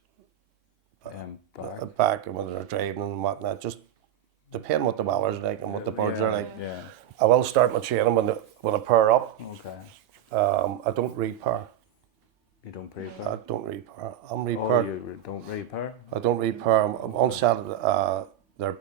back when they're driving and whatnot. Just depending what the weller's like and what the birds are like. I will start my training when I pair up. I don't repair. You don't pre-pair? I don't repair. I'm repaired. Oh, you don't repair? I don't repair. I'm on Saturday. They're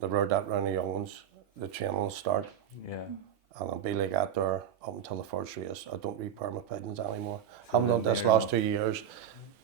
reared that round the young ones. The training will start. Yeah. And I'll be like that there up until the first race. I don't repair my pigeons anymore. Haven't done this last 2 years.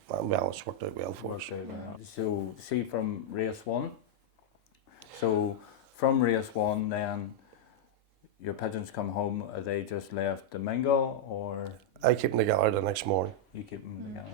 Well, it's worked out well for us. So, see from race one, so from race 1 then, your pigeons come home, are they just left to mingle, or I keep them together the next morning. you keep them together?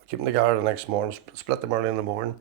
I keep them together the next morning, split them early in the morning.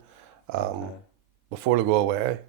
Okay. Before they go away,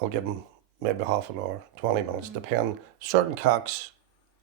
I'll give them maybe half an hour, 20 minutes, depend. Certain cocks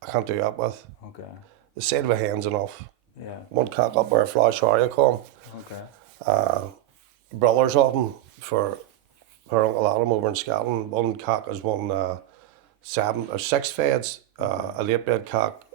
I can't do that with. Okay. The sight of a hen's enough. Yeah. One cock up where a flash harrier come. Okay. Brothers of them for her Uncle Adam over in Scotland. One cock has won 7 or 6 feds. A late bred cock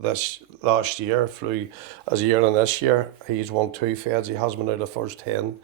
this last year flew as a yearling this year. He's won 2 feds. He has been out of the first 10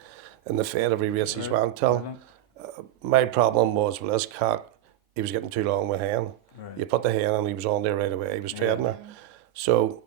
in the fed every race he's went till. My problem was with this cock, he was getting too long with hen. Right. You put the hen and he was on there right away. He was trading her. So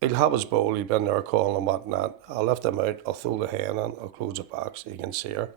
he'll have his bowl, he'll be in there calling and whatnot. I'll lift him out, I'll throw the hen in, I'll close the box so he can see her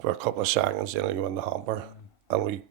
for a couple of seconds, then I'll go in the hamper. And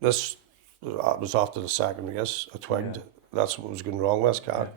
this was after the second race, I twigged that's what was going wrong with this cat,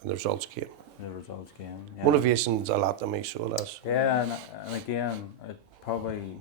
and the results came. The results came. Yeah. Motivation's a lot to me, so it is. Yeah, and again, it probably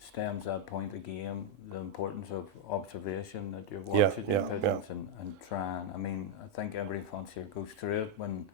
stems that point again, the importance of observation, that you're watching your pigeons and trying. I mean, I think every fancier goes through it when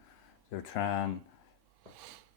they're trying.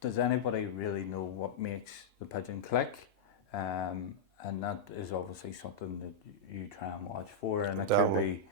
Does anybody really know what makes the pigeon click? And that is obviously something that you try and watch for, and it could be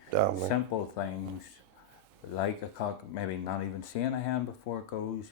simple things like a cock maybe not even seeing a hen before it goes,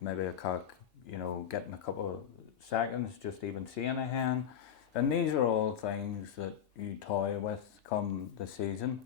maybe a cock, you know, getting a couple of seconds just even seeing a hen. And these are all things that you toy with come the season.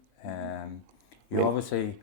You obviously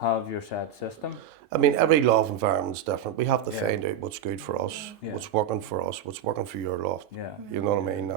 have your set system. I mean, every loft environment's different. We have to find out what's good for us, what's working for us, what's working for your loft. Yeah. You know what I mean?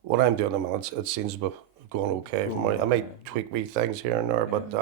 What I'm doing at the minute, it seems to be going okay for me. I might tweak wee things here and there, but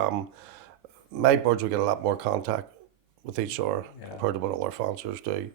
my birds will get a lot more contact with each other compared to what other fanciers do.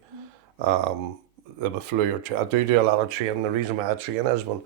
They'll be flu or I do a lot of training. The reason why I train is when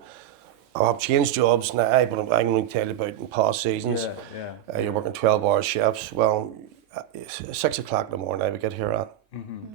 I have changed jobs now, but I'm going to tell you about in past seasons. You're working 12-hour shifts. Well, 6 o'clock in the morning I would get here out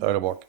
of work.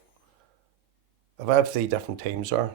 If I have 3 different teams there,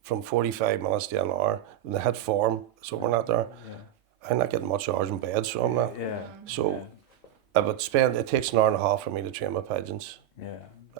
from 45 minutes to an hour, when they hit form, so we're not there, I'm not getting much hours in bed, so I'm not. So I would spend, it takes an hour and a half for me to train my pigeons.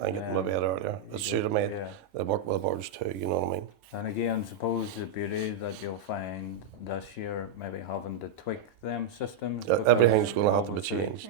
I can get in my bed earlier. It's suited me. They work with the birds too, you know what I mean? And again, suppose the beauty that you'll find this year, maybe having to tweak them systems. Everything's going to have to be changed.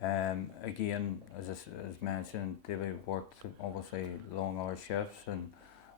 Again, as mentioned, David worked obviously long hour shifts and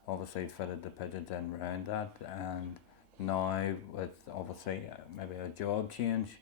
obviously fitted the pigeons in around that. And now with obviously maybe a job change,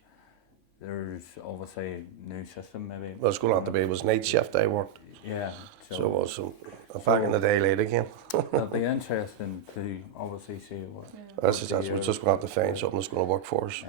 there's obviously a new system maybe. Well, it's going to have to be, it was night shift I worked. Yeah. So it was, I'm back in the day late again. It'll be interesting to obviously see what. We're just going to have to find something that's going to work for us.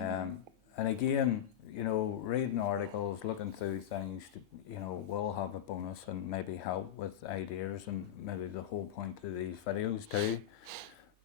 And again, you know, reading articles, looking through things, you know, will have a bonus and maybe help with ideas and maybe the whole point of these videos too.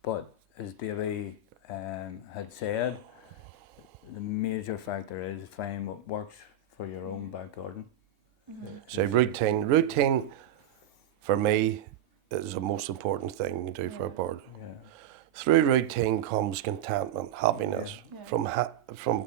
But as Davey had said, the major factor is find what works for your own back garden. So routine for me is the most important thing you do for a bird. Through routine comes contentment, happiness. From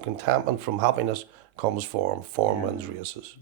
contentment, from happiness comes form. Form wins races.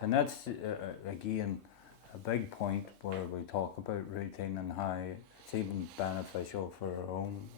And that's again a big point where we talk about routine and how it's even beneficial for our own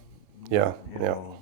you know,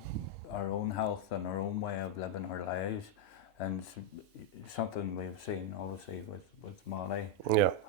our own health and our own way of living our lives. And something we've seen obviously with Maddie,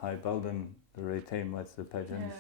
how building the routine with the pigeons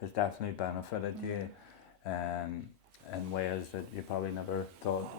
has definitely benefited you in ways that you probably never thought.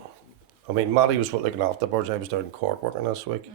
I mean, Maddie was looking after the birds. I was down in Cork working this week.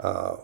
My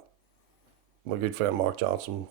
good friend Mark Johnson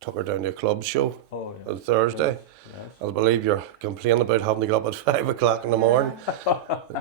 took her down to a club show on Thursday. I believe you're complaining about having to get up at 5 o'clock in the morning.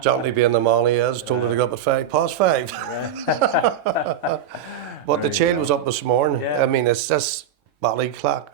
Johnny being the man he is, told her to get up at 5:05. But the child was up this morning. I mean, it's this body clock.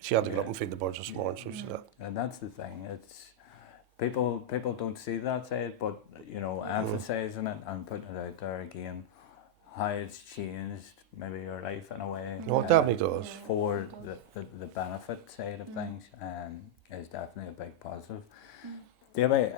She had to get up and feed the birds this morning, so she did. And that's the thing. It's people don't see that side, but you know, emphasising it and putting it out there again how it's changed maybe your life in a way. No, it definitely does. For the benefit side of things, is definitely a big positive. David,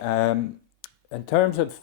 in terms of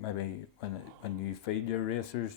maybe when you feed your racers,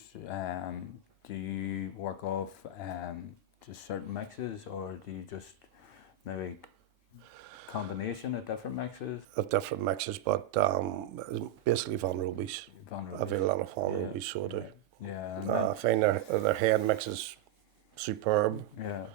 do you work off just certain mixes, or do you just maybe combination of different mixes? Of different mixes, but basically Van Roby's. I feel a lot of Van Roby's, so I do. Yeah. I find their head mix is superb. Yeah.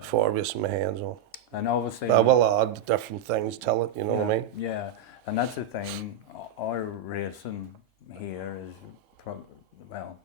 For racing my hands on. And obviously, I will add different things to it, you know what I mean? Yeah, and that's the thing. Our racing here is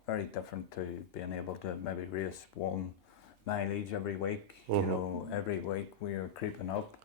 very different to being able to maybe race 1 mileage every week. You know, every week we are creeping up.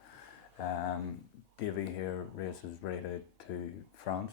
Davy here races right out to France.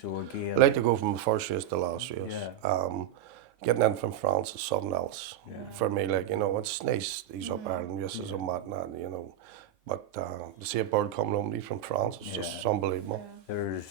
So again, I like to go from the first race to the last race. Yeah. Getting in from France is something else for me. Like, you know, it's nice these up Ireland races and whatnot, you know. But to see a bird coming home to me from France is just unbelievable. There's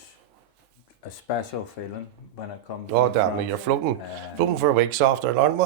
a special feeling when it comes. Oh, to definitely. France. You're floating for weeks after it, aren't we?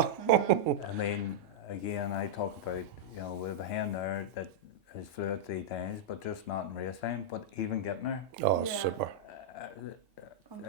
I mean, again, I talk about, you know, we have a hen there that has flew it 3 times, but just not in race time. But even getting there, Oh, super.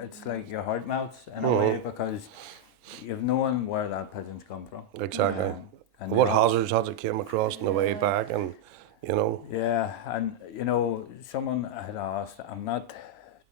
it's like your heart melts in a way, because you've known where that pigeon's come from. Exactly. And What hazards has it came across on the way back, and you know. Yeah, and you know, someone had asked, I'm not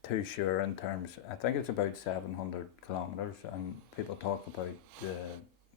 too sure in terms, I think it's about 700 kilometres, and people talk about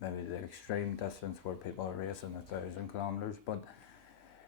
maybe the extreme distance where people are racing 1,000 kilometres, but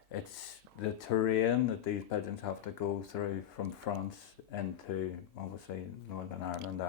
it's the terrain that these pigeons have to go through from France into obviously Northern Ireland,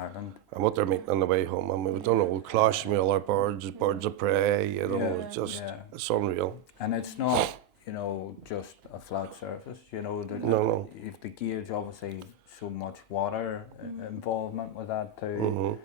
And what they're meeting on the way home. I mean, we've done all clash with other birds, birds of prey, you know, it's just, it's unreal. And it's not, you know, just a flat surface, you know, No. you have to gauge obviously so much water involvement with that too.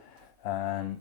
And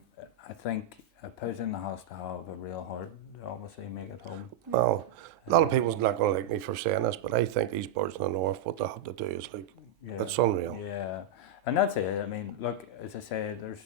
I think a pigeon has to have a real heart to obviously make it home. Well, a lot of people's not going to like me for saying this, but I think these birds in the north, what they have to do is like, it's unreal. Yeah, and that's it. I mean, look, as I say, there's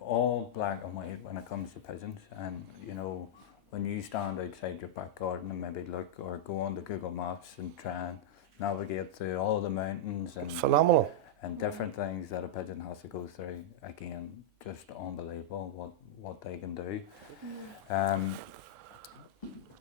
all black and white when it comes to pigeons, and you know, when you stand outside your back garden and maybe look or go on the Google Maps and try and navigate through all the mountains and phenomenal and different things that a pigeon has to go through, again, just unbelievable what they can do.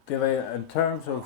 David, in terms of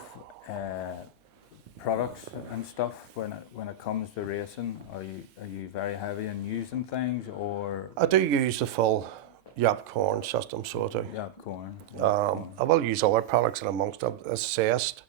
products and stuff, when it comes to racing, are you very heavy in using things, or? I do use the full Yap corn system, so I do. Yap corn. I will use other products in amongst them. Assessed.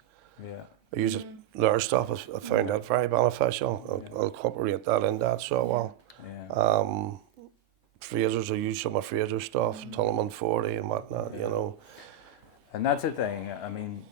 Yeah. I use their stuff. I find that very beneficial. I'll incorporate that in that so well. Yeah. Frasers, I use some of Fraser stuff, Tulliman 40 and whatnot, you know. And that's the thing, I mean,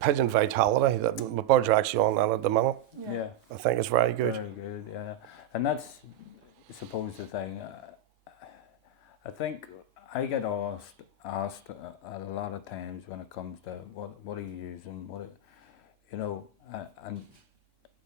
Pigeon Vitality, that my birds are actually on that at the minute. Yeah. I think it's very good. Very good, yeah. And that's, I suppose, the thing. I think I get asked a lot of times when it comes to what are you using, you know, and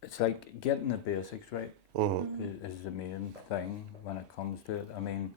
it's like getting the basics right is the main thing when it comes to it. I mean,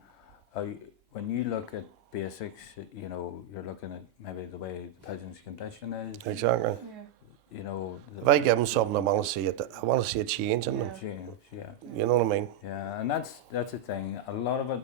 when you look at basics, you know, you're looking at maybe the way the pigeon's condition is. Exactly. Yeah. You know. If I give them something, I want to see a change in them. Change, yeah. You know what I mean? Yeah, and that's the thing. A lot of it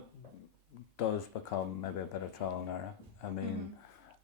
does become maybe a bit of trial and error. I mean,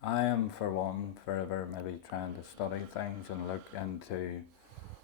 I am for one forever maybe trying to study things and look into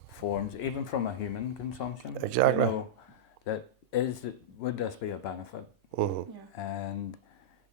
forms, even from a human consumption. Exactly. You know, would this be a benefit? And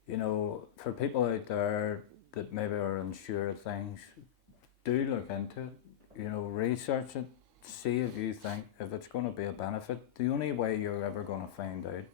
you know, for people out there that maybe are unsure of things, do look into it. You know, research it. See if you think if it's going to be a benefit. The only way you're ever going to find out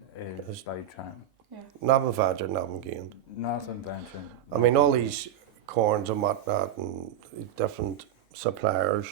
is by trying. Yeah. Nothing ventured, nothing gained. Nothing ventured. I mean, all these corns and whatnot and different suppliers,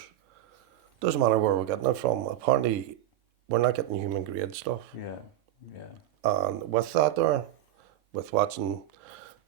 doesn't matter where we're getting it from. Apparently, we're not getting human grade stuff. Yeah, yeah. And with that, with watching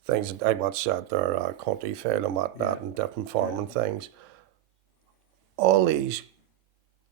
things, I watch their country fail and whatnot and different farming things. All these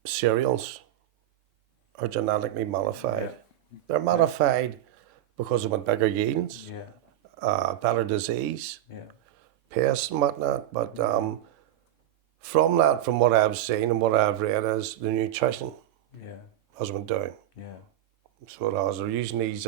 cereals are genetically modified. They're modified because of bigger yields, Yeah. better disease, Yeah. pests and whatnot. But from that, from what I've seen and what I've read, is the nutrition Yeah. has went down. Yeah. So it has. They're using these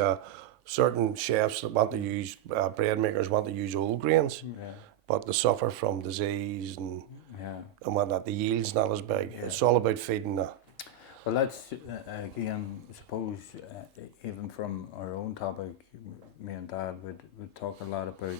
certain chefs that want to use, bread makers want to use old grains, Yeah. but they suffer from disease and Yeah. whatnot. The yield's not as big. Yeah. It's all about feeding the. Well, let's again suppose even from our own topic, me and Dad would talk a lot about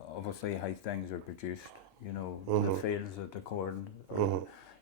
obviously how things are produced. You know, the fields that the corn.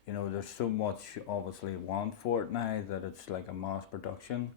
You know, there's so much obviously want for it now that it's like a mass production,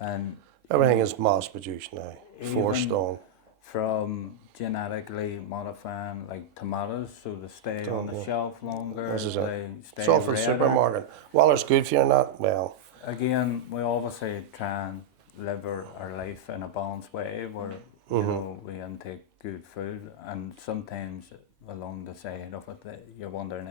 and Everything is mass produced now, forced on. From genetically modifying like tomatoes so they stay on the shelf longer. This is they it. stay It's all for the redder. supermarket. Well, it's good for you or not. Well, Again, we obviously try and live our life in a balanced way where you know we intake good food, and sometimes along the side of it that you're wondering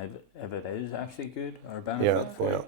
if it is actually good or benefit for you.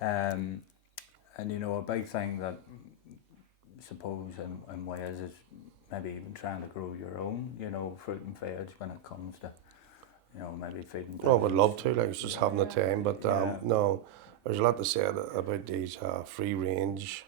And you know, a big thing that suppose in Wales is maybe even trying to grow your own, you know, fruit and veg when it comes to, you know, maybe feeding. I would love to, like, it's just having the time, but no, there's a lot to say about these free range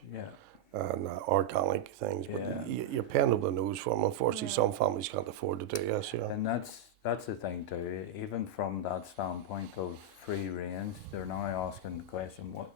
and organic things, but you're paying over the nose for them. Unfortunately, some families can't afford to do this, you know. And that's the thing too, even from that standpoint of free range, they're now asking the question, what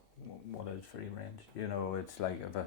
is free range? You know, it's like if a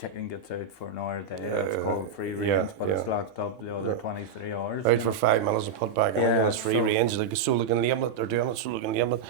chicken gets out for an hour a day, it's called free range, but it's locked up the other 23 hours. Out for 5 minutes and put back in, and it's free so range, so they can label it, they're doing it so they can label it.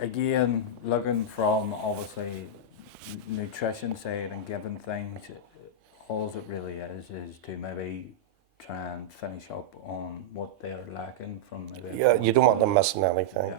Again, looking from obviously nutrition side and giving things, all it really is to maybe try and finish up on what they're lacking from maybe. Yeah, you don't want them missing anything.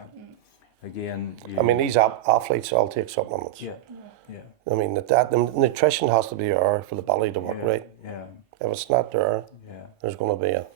Again, I mean, these athletes all take supplements. Yeah. I mean, the nutrition has to be there for the body to work right. Yeah. If it's not there, there's going to be a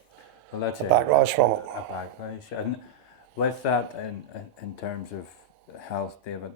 backlash from it. A backlash. And with that, in terms of health, David,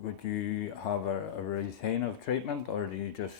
would you have a routine of treatment, or do you just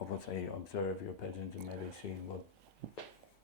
obviously observe your pigeons and maybe see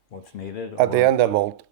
what's needed? At the end of the molt,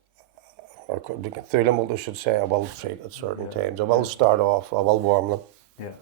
or through the molt, I should say, I will treat at certain times. I will start off, I will warm them. Yeah.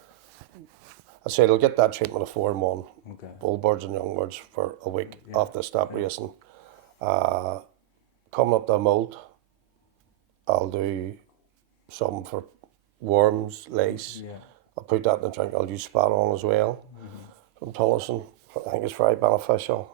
I say they'll get that treatment of 4-in-1, old birds and young birds, for a week after they stop racing. Coming up the molt, I'll do some for worms, lice. Yeah. I'll put that in the drink. I'll use spat on as well from Tullison. I think it's very beneficial.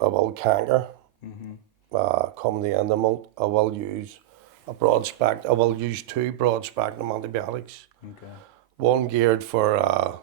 I will canker. Come the end of the month, I will use a broad spectrum. I will use 2 broad spectrum antibiotics. Okay. One geared for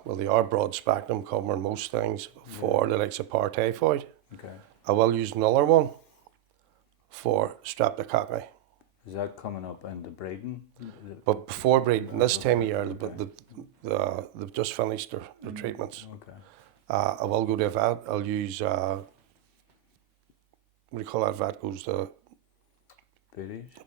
well, they are broad spectrum, covering most things for the likes of paratyphoid. Okay. I will use another one for streptococci. Is that coming up in the breeding? But before breeding, this time of year, they've just finished their treatments. Okay. I will go to a vet. I'll use what do you call that vet? Goes to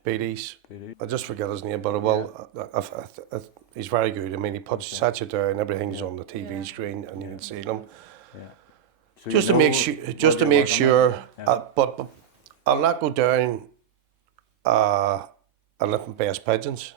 BD's. I just forget his name, but I will. He's very good. I mean, he sets you down. Everything's on the TV screen, and you can see them. Yeah. So Just to make sure. Just to make sure. But I'll not go down. And lift my best pigeons.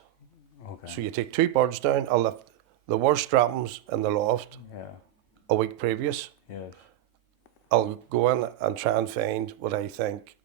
Okay. So you take 2 birds down. I'll lift the worst strappings in the loft. A week previous. Yes. I'll go in and try and find what I think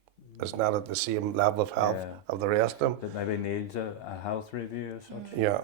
is not at the same level of health of the rest of them. That maybe needs a health review or such. Yeah.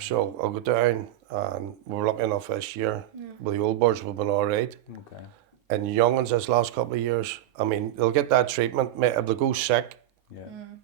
So I'll go down, and we're lucky enough this year. Well, the old birds have been all right. Okay. And the young ones this last couple of years, I mean, they'll get that treatment. If they go sick,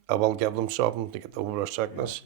I will give them something to get over their sickness.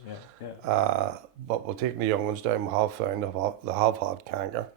But we'll take the young ones down. We have found they have had canker.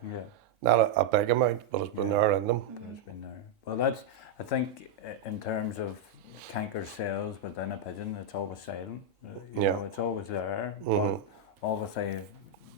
Not a big amount, but it's been there in them. It's been there. Well, that's, I think, in terms of canker cells within a pigeon, it's always silent. You know, it's always there. But obviously,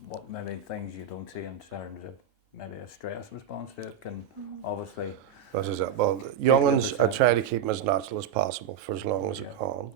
what maybe things you don't see in terms of maybe a stress response to it can obviously. This is it. Well, young ones, I try to keep them as natural as possible for as long as I can.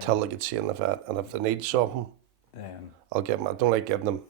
Till they get see in the vet. And if they need something, then I'll give them. I don't like giving them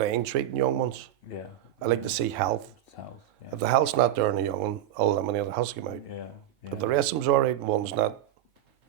blind treating young ones. Yeah. I like to see health. Health, yeah. If the health's not there in a young one, I'll eliminate it. It has to come out. Yeah. Yeah. If the rest of them's alright and one's not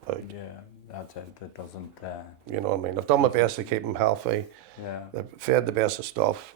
out. Yeah, that's it. It doesn't. You know what I mean? I've done my best to keep them healthy. Yeah. They've fed the best of stuff.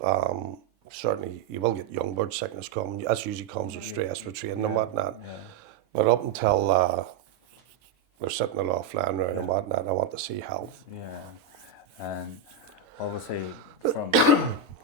Certainly, you will get young bird sickness coming. That usually comes with stress with training and whatnot. Yeah. But up until they're sitting aloft flying around and whatnot, I want to see health. Yeah, and obviously from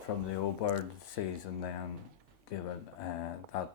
from the old bird season, then David, that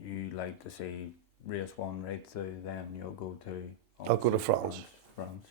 you like to see race one right through. Then you'll go to. I'll go to France. France,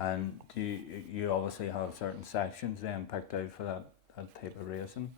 and do you obviously have certain sections then picked out for that type of racing,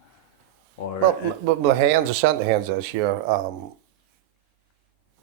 or well, my hands, I sent the hands this year.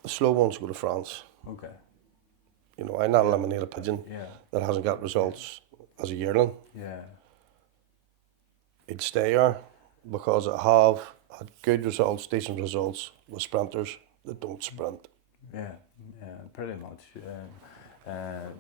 The slow ones go to France. okay. You know, I not eliminate a pigeon that hasn't got results as a yearling. Yeah. He'd stay there because I have had good results, decent results with sprinters that don't sprint. Yeah, pretty much.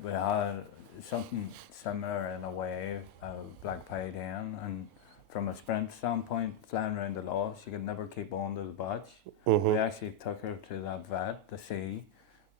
We had something similar in a way, black pied hen, and from a sprint standpoint, flying around the lofts, you could never keep on to the batch. We actually took her to that vet to see,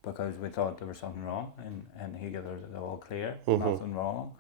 because we thought there was something wrong, and he gave her the all clear, nothing wrong.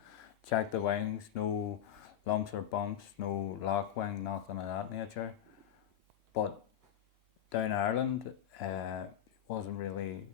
Checked the wings, no lumps or bumps, no lock wing, nothing of that nature. But down Ireland, wasn't really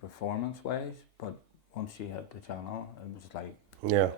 performance wise, but once she hit the channel, it was like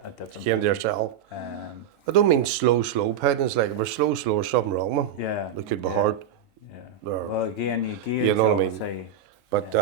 a different. She came to herself. I don't mean slow pigeons. Like if we're slow, there's something wrong with them. Yeah, they could be hard. Yeah. They're, well, again, you gauge. You know what I mean. But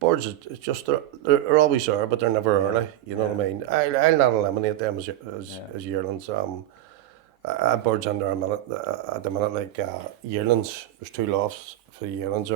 birds, it's just they're always there, but they're never early. You know what I mean. I'll not eliminate them as yearlings. I have birds in there at the minute, like yearlings. There's 2 lofts for the yearlings.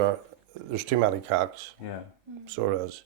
There's too many cocks. Yeah. So there is.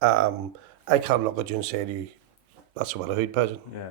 I can't look at you and say to you, that's a Willowhood pigeon. Yeah.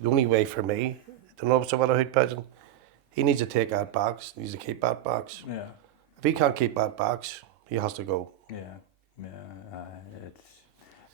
The only way for me to know it's a Willowhood pigeon, he needs to take that box. He needs to keep that box. Yeah. If he can't keep that box, he has to go. Yeah.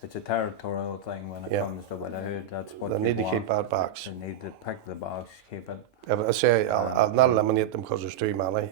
It's a territorial thing when it comes to Willowhood. That's what they need to keep that box. They need to pick the box, keep it. If I say I'll not eliminate them because there's too many.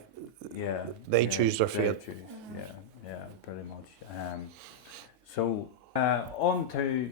Yeah. They choose their fate. They choose. Yeah, pretty much. So on to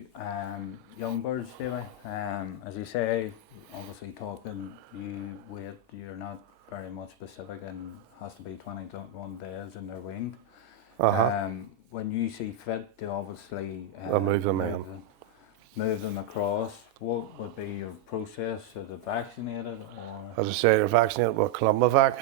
young birds, David. As you say, obviously talking, you're not very much specific, and has to be 21 days in their weaned. When you see fit to obviously I'll move them in. Move them across, what would be your process? Are they vaccinated, or? As I say, they're vaccinated with Columbivac.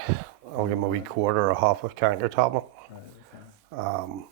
I'll give them a wee quarter or half a canker tablet. Right, okay.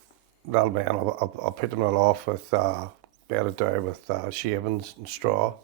That'll be, and I'll put them off with bedded down with shavings and straw.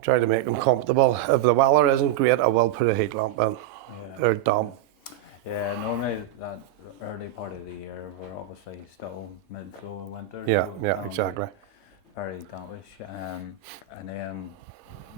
Try to make them comfortable. If the weather isn't great, I will put a heat lamp in. Yeah. They're damp. Yeah, normally that early part of the year, we're obviously still mid-flow of winter. Yeah, so exactly. Very dampish. And then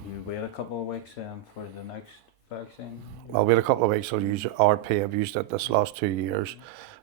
you wait a couple of weeks for the next vaccine? I'll wait a couple of weeks. I'll use RP. I've used it this last 2 years.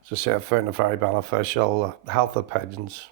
As I say, I found it very beneficial. The health of pigeons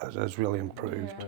has really improved. Yeah.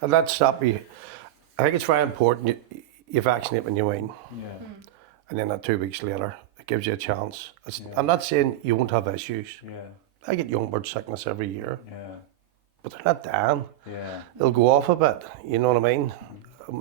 And that stopped me. I think it's very important you vaccinate when you wean. Yeah. And then 2 weeks later, it gives you a chance. I'm not saying you won't have issues. Yeah. I get young bird sickness every year. Yeah. But they're not dying. Yeah. They'll go off a bit, you know what I mean?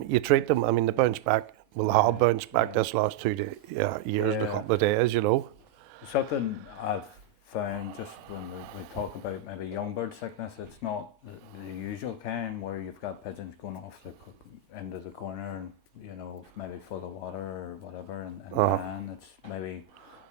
You treat them, I mean, they bounce back. Well, they have bounced back this last 2 years, a couple of days, you know. Something I've found just when we talk about maybe young bird sickness, it's not the usual kind where you've got pigeons going off the end of the corner and, you know, maybe full of water or whatever, and dying. It's maybe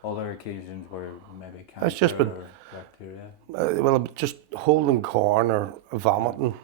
other occasions where maybe cancer it's just been, or bacteria. Well, just holding corn or vomiting,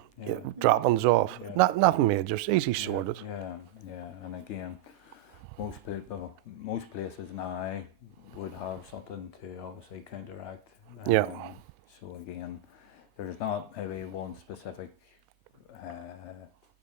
droppings off. Nothing major, it's easy sorted. Yeah, and again, most places now would have something to obviously counteract. So again, there's not maybe one specific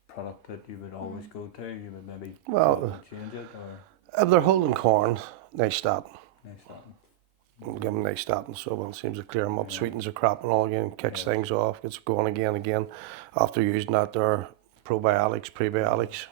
product that you would always go to. You would maybe change it, or if they're holding corn, nice statin. nice that. We'll give them nice statin, so it seems to clear them up. Sweetens the crop and all again, kicks things off, gets going again. After using that, there are probiotics, prebiotics.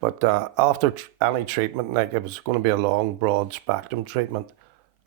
But after any treatment, like if it's going to be a long, broad spectrum treatment,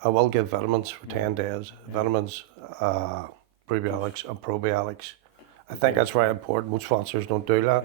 I will give vitamins for 10 days. Vitamins, prebiotics and probiotics. I think that's very important. Most sponsors don't do that.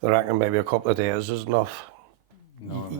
They reckon maybe a couple of days is enough.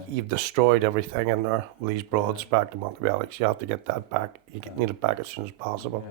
You've destroyed everything in there with these broad spectrum antibiotics. You have to get that back. You need it back as soon as possible.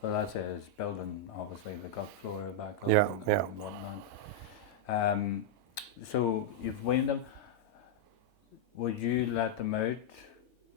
Well, that's it. It's building, obviously, the gut flora back up and whatnot. So you've weaned them. Would you let them out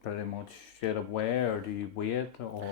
pretty much straight away, or do you wait? Or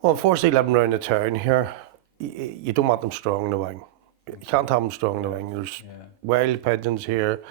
well, unfortunately, living around the town here, you don't want them strong in the wing. You can't have them strong in the wing. There's wild pigeons here.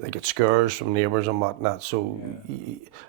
They get scares from neighbours and whatnot. So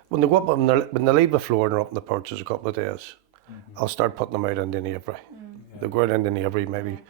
when they go up, when they leave the floor and they're up in the perches a couple of days, I'll start putting them out into the aviary. They'll go out into the aviary maybe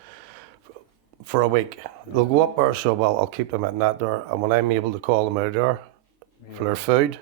for a week. They'll go up there, so I'll keep them in that there. And when I'm able to call them out there for their food,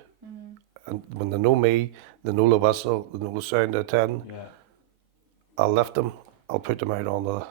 and when they know me, they know the whistle, they know the sound of the tin, I'll lift them, I'll put them out on the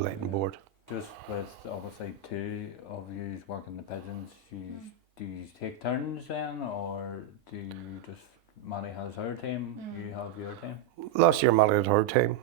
lighting board. Just with obviously two of you working the pigeons, do you take turns then, or do you just, Maddie has her team, you have your team? Last year Maddie had her team.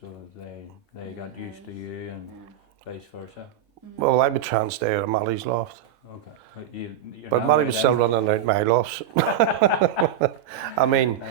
So they got used to you and vice versa. Well, I would try and stay out of Maddie's loft. Okay. But Maddie was still running out my lofts. I mean,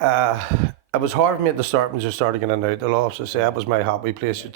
it was hard for me at the start when she started getting out the lofts. I say that was my happy place.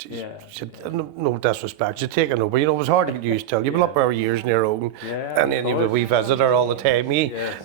No disrespect, she'd taken over. You know, it was hard to get used to. You've been up there years on your own, and then you have a wee visitor all the time.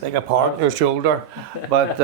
Like a part on your shoulder. But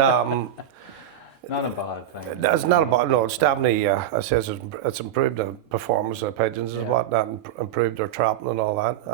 not a bad thing. It's not a bad. No, it's definitely. I says it's improved the performance of the pigeons and whatnot, and improved their trapping and all that.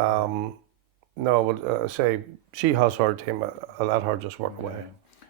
No, but I say she has her team. I let her just work away.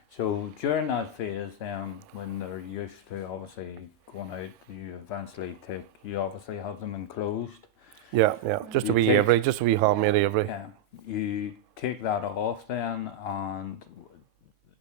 So during that phase then, when they're used to obviously going out, you obviously have them enclosed. Just a wee aviary, just a wee homemade aviary. You take that off then, and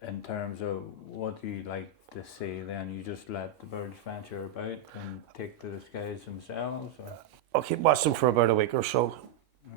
in terms of what do you like to see then, you just let the birds venture about and take to the skies themselves? Or? I'll keep watching them for about a week or so.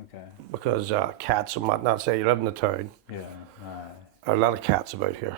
Okay. Because cats and whatnot, say you live in the town. There are a lot of cats about here.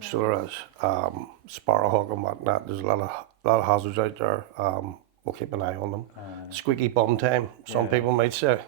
So there is. Sparrowhawk and whatnot. There's a lot of hazards out there. We'll keep an eye on them. Squeaky bum time, some people might say.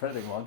Pretty much.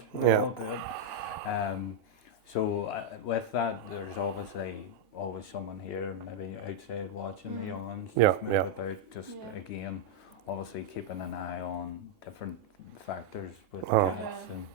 So with that, there's obviously always someone here, maybe outside watching the young ones. About just again, obviously keeping an eye on different factors with the cats. And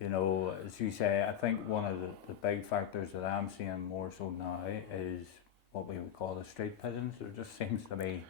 you know, as you say, I think one of the big factors that I'm seeing more so now is what we would call the street pigeons. There just seems to be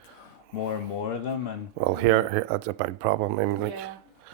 more and more of them. And well, here that's a big problem. I mean, like,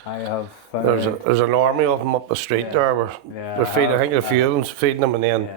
I have there's an army of them up the street there. Where they're feeding. I think a few of them's feeding them, and then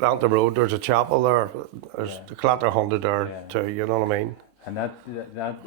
down the road there's a chapel there. There's the Clatter 100 there too. You know what I mean? And that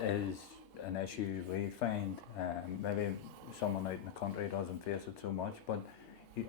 is an issue we find. Maybe someone out in the country doesn't face it so much, but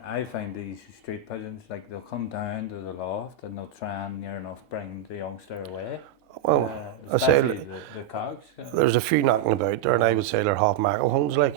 I find these street pigeons, like they'll come down to the loft and they'll try and near enough bring the youngster away. Well, I say the cogs. There's a few knocking about there, and I would say they're half Mcelhones. Like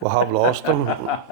we have lost them,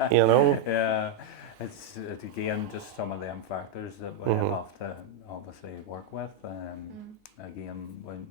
you know. Yeah, it's again just some of them factors that we have to obviously work with. Again, when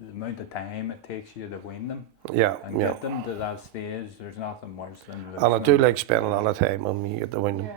the amount of time it takes you to wean them, and get them to that stage, there's nothing worse than. And I do like spending a lot of time on me at the wean them.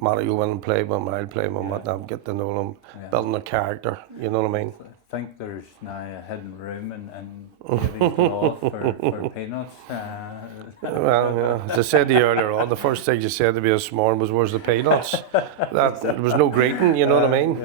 Maddie will and play with them, I'll play with them, whatnot, get to know them, building their character, you know what I mean? I think there's now a hidden room and David's loft for peanuts. Well, as I said to you earlier on, the first thing you said to me this morning was, where's the peanuts? There was no greeting, you know what I mean?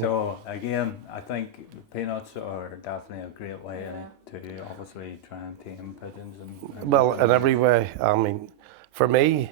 So again, I think peanuts are definitely a great way to obviously try and tame pigeons. Well, in every way, I mean, for me,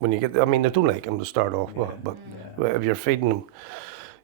when you get, I mean, they don't like them to start off with, but if you're feeding them,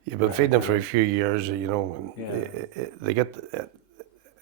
you've been feeding them for a few years, you know, and they get,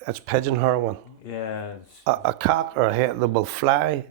it's pigeon heroin. Yeah. A cock or a hen, they will fly,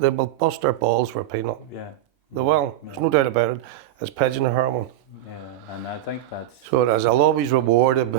they will bust their balls for a peanut. Yeah. They will, there's no doubt about it. It's pigeon heroin. Yeah, and I think that's... So it is, I'll always reward it,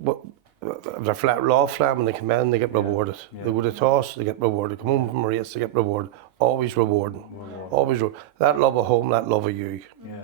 but if they're flat loft flying, when they come in, they get rewarded. Yeah. They go to toss, they get rewarded. Come home from a race, they get rewarded. Always rewarding. Always that love of home, that love of you. Yeah.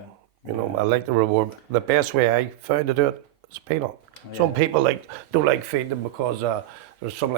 You know, I like the reward. The best way I found to do it is peanut. Some people don't like feeding them because there's some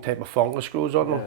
type of fungus grows on them.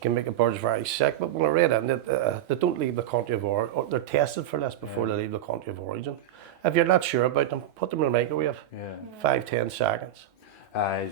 Can make the birds very sick. But when I read it, they don't leave the country of origin. They're tested for this before they leave the country of origin. If you're not sure about them, put them in the microwave. 5-10 seconds.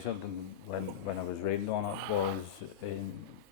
Something when I was reading on it was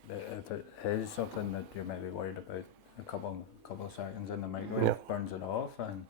if it is something that you're maybe worried about, a couple of seconds in the microwave burns it off, and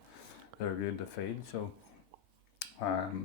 they're good to feed. So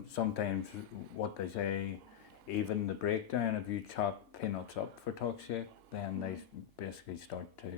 sometimes what they say, even the breakdown, if you chop peanuts up for talk's sake, then they basically start to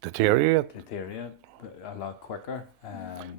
deteriorate a lot quicker.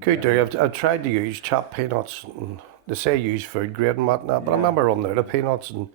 Could do. I've tried to use chopped peanuts. And they say use food grade and whatnot, but I remember running out of peanuts, and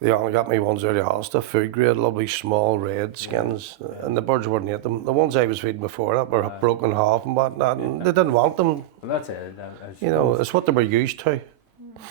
they only got me ones out of Hollister, food grade, lovely small red skins, and the birds wouldn't eat them. The ones I was feeding before that were broken half and whatnot, and they didn't want them. Well, that's it. You know, it's what they were used to.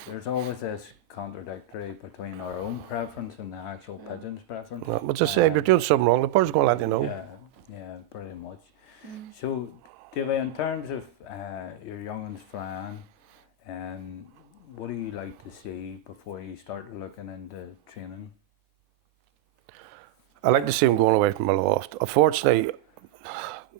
There's always this contradictory between our own preference and the actual pigeon's preference. But to say, if you're doing something wrong, the bird's going to let you know. Yeah, pretty much. So, David, in terms of your young'uns flying, what do you like to see before you start looking into training? I like to see them going away from a loft. Unfortunately,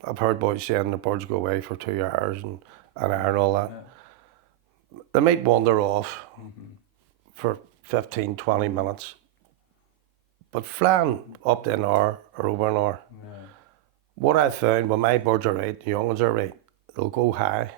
I've heard boys saying the birds go away for 2 hours and an hour and all that. They might wander off for 15, 20 minutes. But flying up to an hour or over an hour, what I found when my birds are right, the young ones are right, they'll go high.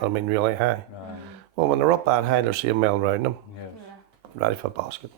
I mean really high. Well, when they're up that high, they're seeing well around them. Ready for a basket.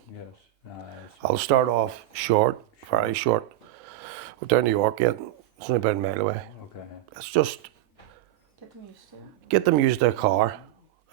I'll start off short, very short. We're down to York yet, it's only about a mile away. It's just get them used to a car.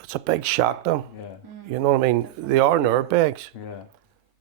It's a big shock to them. You know what I mean? They are nerve bags.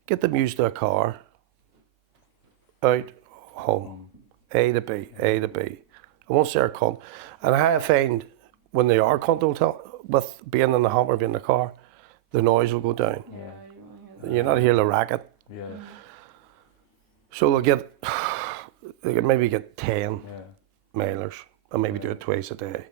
Get them used to a car. Out, home. A to B, A to B. And once they're cunt, and I find when they are cunt, with being in the hamper, being in the car, the noise will go down. You're not hearing the racket. So they can maybe get 10 mailers, and maybe do it twice a day.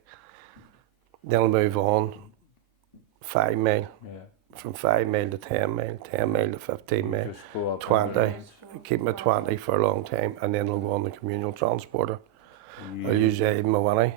Then I'll move on, 5 mile, from 5 mile to 10 mile, 10 mile to 15 mile, 20. Keep them at 20 for a long time, and then I'll go on the communal transporter. I'll use David Maddie.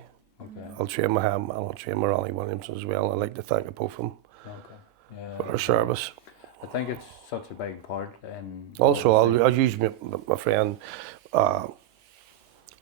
I'll train my ham, and I'll train my Ronnie Williams as well. I like to thank both of them for their service. I think it's such a big part. And also, I'll use my friend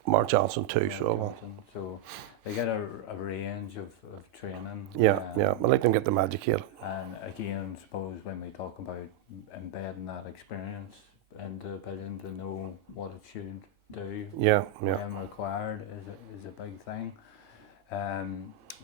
Mark Johnson too. So they get a range of training. I like them get them educated. And again, I suppose when we talk about embedding that experience into the pigeon to know what it should do, when required is a big thing.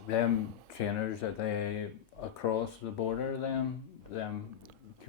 Them trainers, are they across the border? Them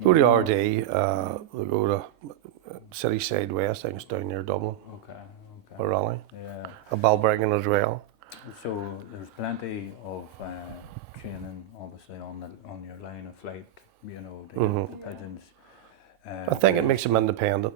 go to RD. They go to City Side West. I think it's down near Dublin. Or Raleigh. A Balbriggan as well. So there's plenty of training, obviously, on your line of flight. You know, the pigeons. I think it makes them independent.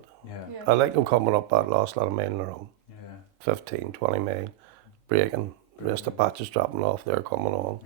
I like them coming up that last lot of mile on their own. 15, 20 mile, breaking. The rest of the batches dropping off, they're coming on.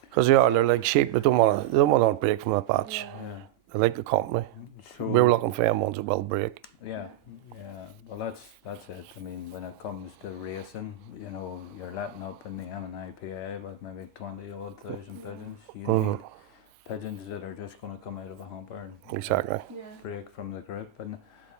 Because they're like sheep. They don't want to break from the batch. They like the company. So we were looking for them ones that will break. Well, that's it. I mean, when it comes to racing, you know, you're letting up in the MNIPA with maybe 20,000 pigeons. You need pigeons that are just going to come out of a hamper and break from the group. And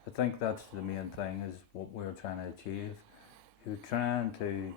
I think that's the main thing, is what we're trying to achieve. You're trying to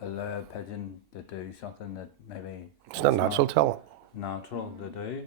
allow a pigeon to do something that maybe it's not natural talent. Natural to do.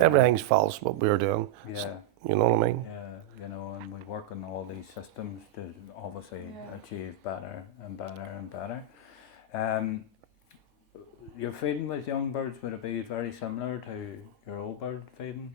Everything's false what we're doing. You know what I mean? You know, and we work on all these systems to obviously achieve better and better and better. Your feeding with young birds, would it be very similar to your old bird feeding?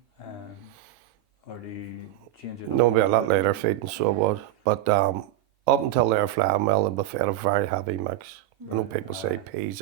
Or do you change it? No, it'll be a lot later feeding, so it would. But up until they're flying well, they'll be fed a very heavy mix. I know people say peas,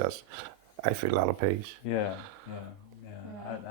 I feed a lot of peas.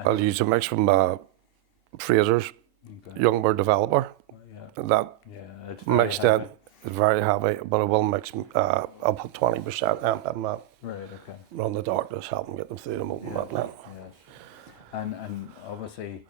I'll use a mix from Fraser's Young Bird Developer. And that it's mix that is very heavy, but I will mix, I'll put 20% amp in that. Right, okay. Run the darkness, help them get them through the molten that. Yes. And obviously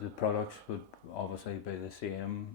the products would obviously be the same,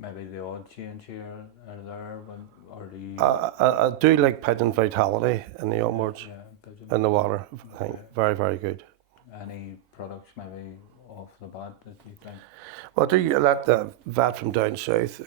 maybe the odd change here or there, or do you... I do like pigeon vitality in the young birds, pigeon. in the water. I think very, very good. Any products maybe off the bat that you think? Well, I do let the vet from down south,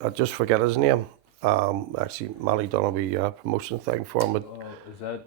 I just forget his name. Actually, Maddie done a wee promotion thing for him. Is that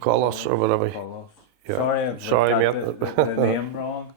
Colossus or whatever. Colossus. Yeah. Sorry, mate. The name wrong.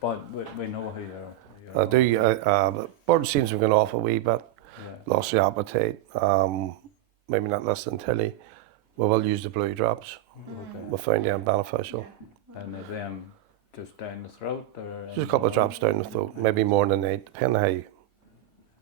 But we know who you're I do. Bird seems to have gone off a wee bit. Lost the appetite. Maybe not listening tilly. We will use the blue drops. Okay. We found them beneficial. And is them just down the throat, or Just a couple of drops down the throat, maybe more than 8, depending how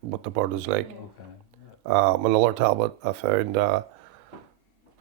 what the bird is like. Okay. Another tablet I found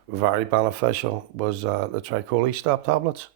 very beneficial was the Tricoli step tablets.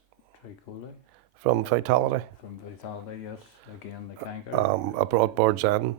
Tricoli? From Vitality. From Vitality, yes. Again, the canker. I brought birds in,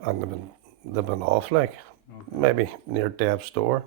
and they've been off like maybe near death's door,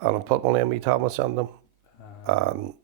and I put one of them tablets in them, and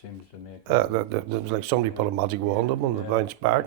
seems to make. There was like somebody put a magic wand on them and they bounced back.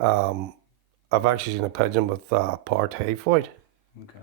I've actually seen a pigeon with poor typhoid. Okay.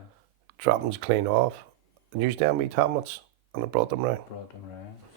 Droppings clean off, and used them tablets, and I brought them round.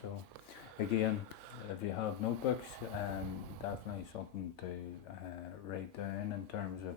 So, again, if you have notebooks, definitely something to write down in terms of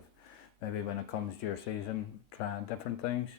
maybe when it comes to your season, trying different things.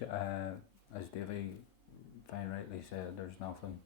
As Davey fine rightly said, there's nothing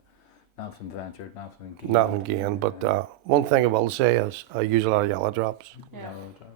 ventured, nothing gained. Nothing gained, but one thing I will say is I use a lot of yellow drops. Yellow drops.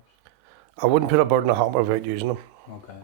I wouldn't put a bird in a hamper without using them. Okay.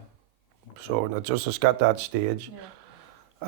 So it's just got that stage. They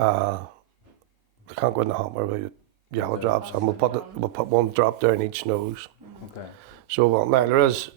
can't go in the hamper without yellow drops, and we'll put one drop down each nose. Okay. So now there is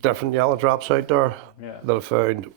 different yellow drops out there that I found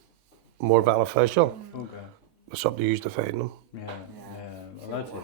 more beneficial. Okay. It's up to you to find them. Well, that's it.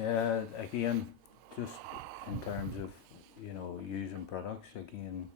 Yeah, again, just in terms of, using products, again,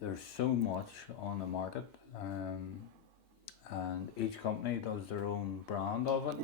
there's so much on the market, and each company does their own brand of it.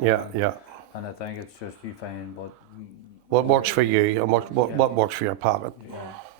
And I think it's just you find what works for you and what works for your pocket.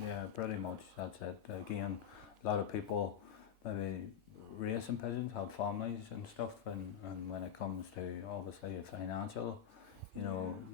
Yeah, pretty much, that's it. Again, a lot of people maybe racing pigeons have families and stuff, and when it comes to obviously a financial, you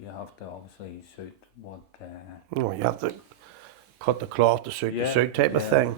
have to obviously suit what. You have to cut the cloth to suit the suit type of thing.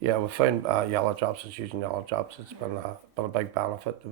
We found yellow drops. It's using yellow drops. It's been a big benefit.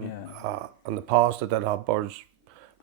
In the past, I did have birds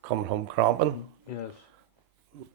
coming home cramping. Yes.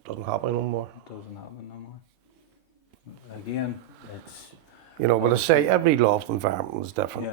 Doesn't happen no more. It doesn't happen no more. Again, it's. But I say every loft environment is different.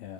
Yeah.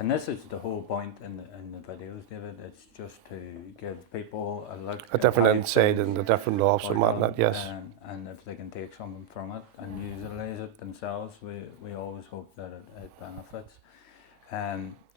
And this is the whole point in the videos, David. It's just to give people a look. A different insight in the different lofts and whatnot, yes. And if they can take something from it and utilise it themselves, we always hope that it benefits.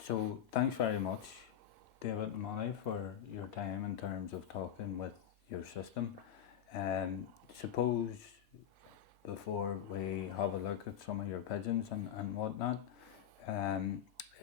So thanks very much, David and Maddie, for your time in terms of talking with your system. Suppose before we have a look at some of your pigeons and whatnot,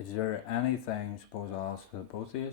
is there anything, suppose I'll ask the both of you,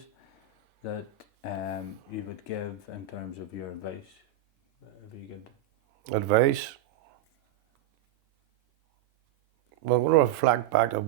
that you would give in terms of your advice? If you could. Advice? Well, I'm going to reflect back to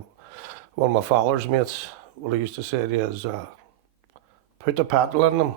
one of my father's mates. What he used to say is, put the paddle in them,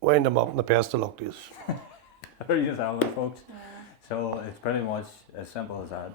wind them up, and the best of luck to you. There you have it, folks. So it's pretty much as simple as that.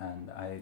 And I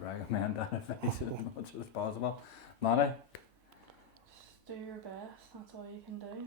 recommend that advice as much as possible. Maddie? Just do your best, that's all you can do.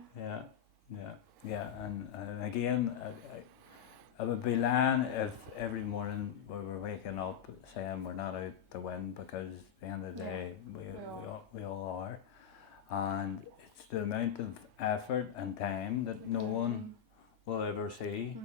Yeah. And again, I would be lying if every morning we were waking up saying we're not out to win, because at the end of the day, we all are. And it's the amount of effort and time that no one will ever see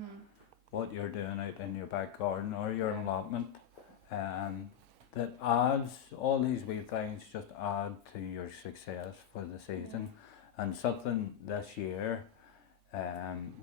what you're doing out in your back garden or your allotment. That adds, all these wee things just add to your success for the season. And something this year,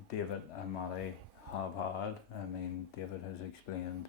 David and Maddie have had. I mean, David has explained,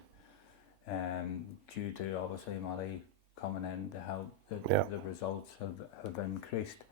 due to obviously Maddie coming in to help, the results have increased.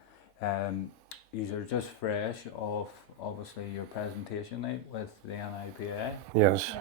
These are just fresh off obviously your presentation night with the NIPA. Yes.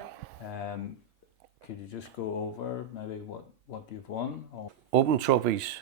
Could you just go over maybe what you've won? Or Open trophies.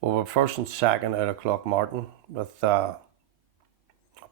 We were first and second out of Clockmartin with a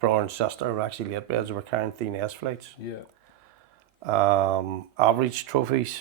brother and sister. We're actually late breds. We're carrying thin S flights. yeah. Average trophies.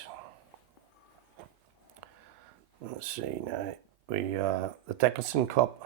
Let's see now. We the Dickinson Cup,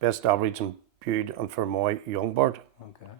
best average in Bude and Fermoy Youngbird. Okay.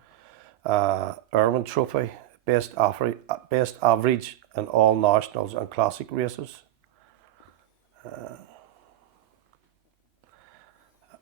Irwin Trophy, best average in all nationals and classic races.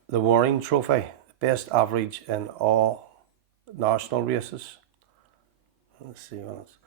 The Warring Trophy, best average in all national races. Let's see what else.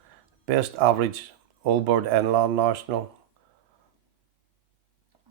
Best average Old Bird Inland National,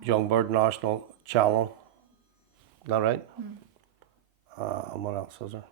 Young Bird National Channel. Is that right? And what else is there?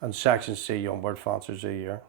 And Section C Young Bird Fanciers of the Year.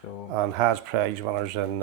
So And has prize winners in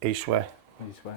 Eastway. this way.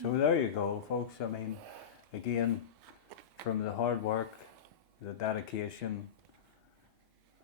So there you go, folks. I mean, again, from the hard work, the dedication,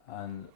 and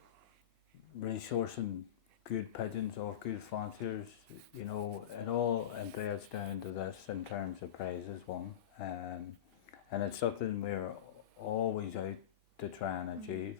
resourcing good pigeons off good fanciers, you know, it all entails down to this in terms of prizes won. And it's something we're always out to try and achieve.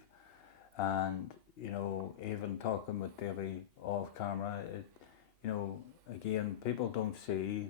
And, you know, even talking with Davey off camera, you know, again, people don't see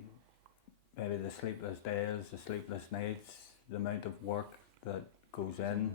maybe the sleepless days, the sleepless nights, the amount of work that goes in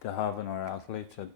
to having our athletes at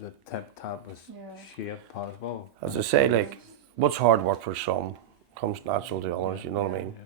the tip-toppest shape possible. As I say, like, what's hard work for some comes natural to others, you know what I mean?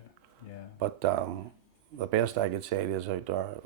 Yeah. But the best I could say is out there,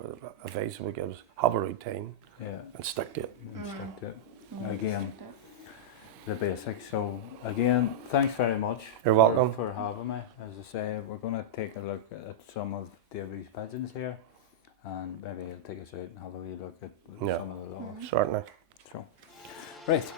advice we give is have a routine and stick to it. Stick to it. Again, the basics. So again, thanks very much. You're welcome. For having me. As I say, we're going to take a look at some of Davy's pigeons here, and maybe he'll take us out and have a wee look at some of the lofts. Certainly. So, right.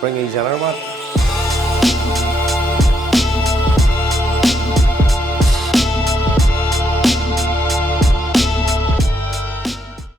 Bring these in or what?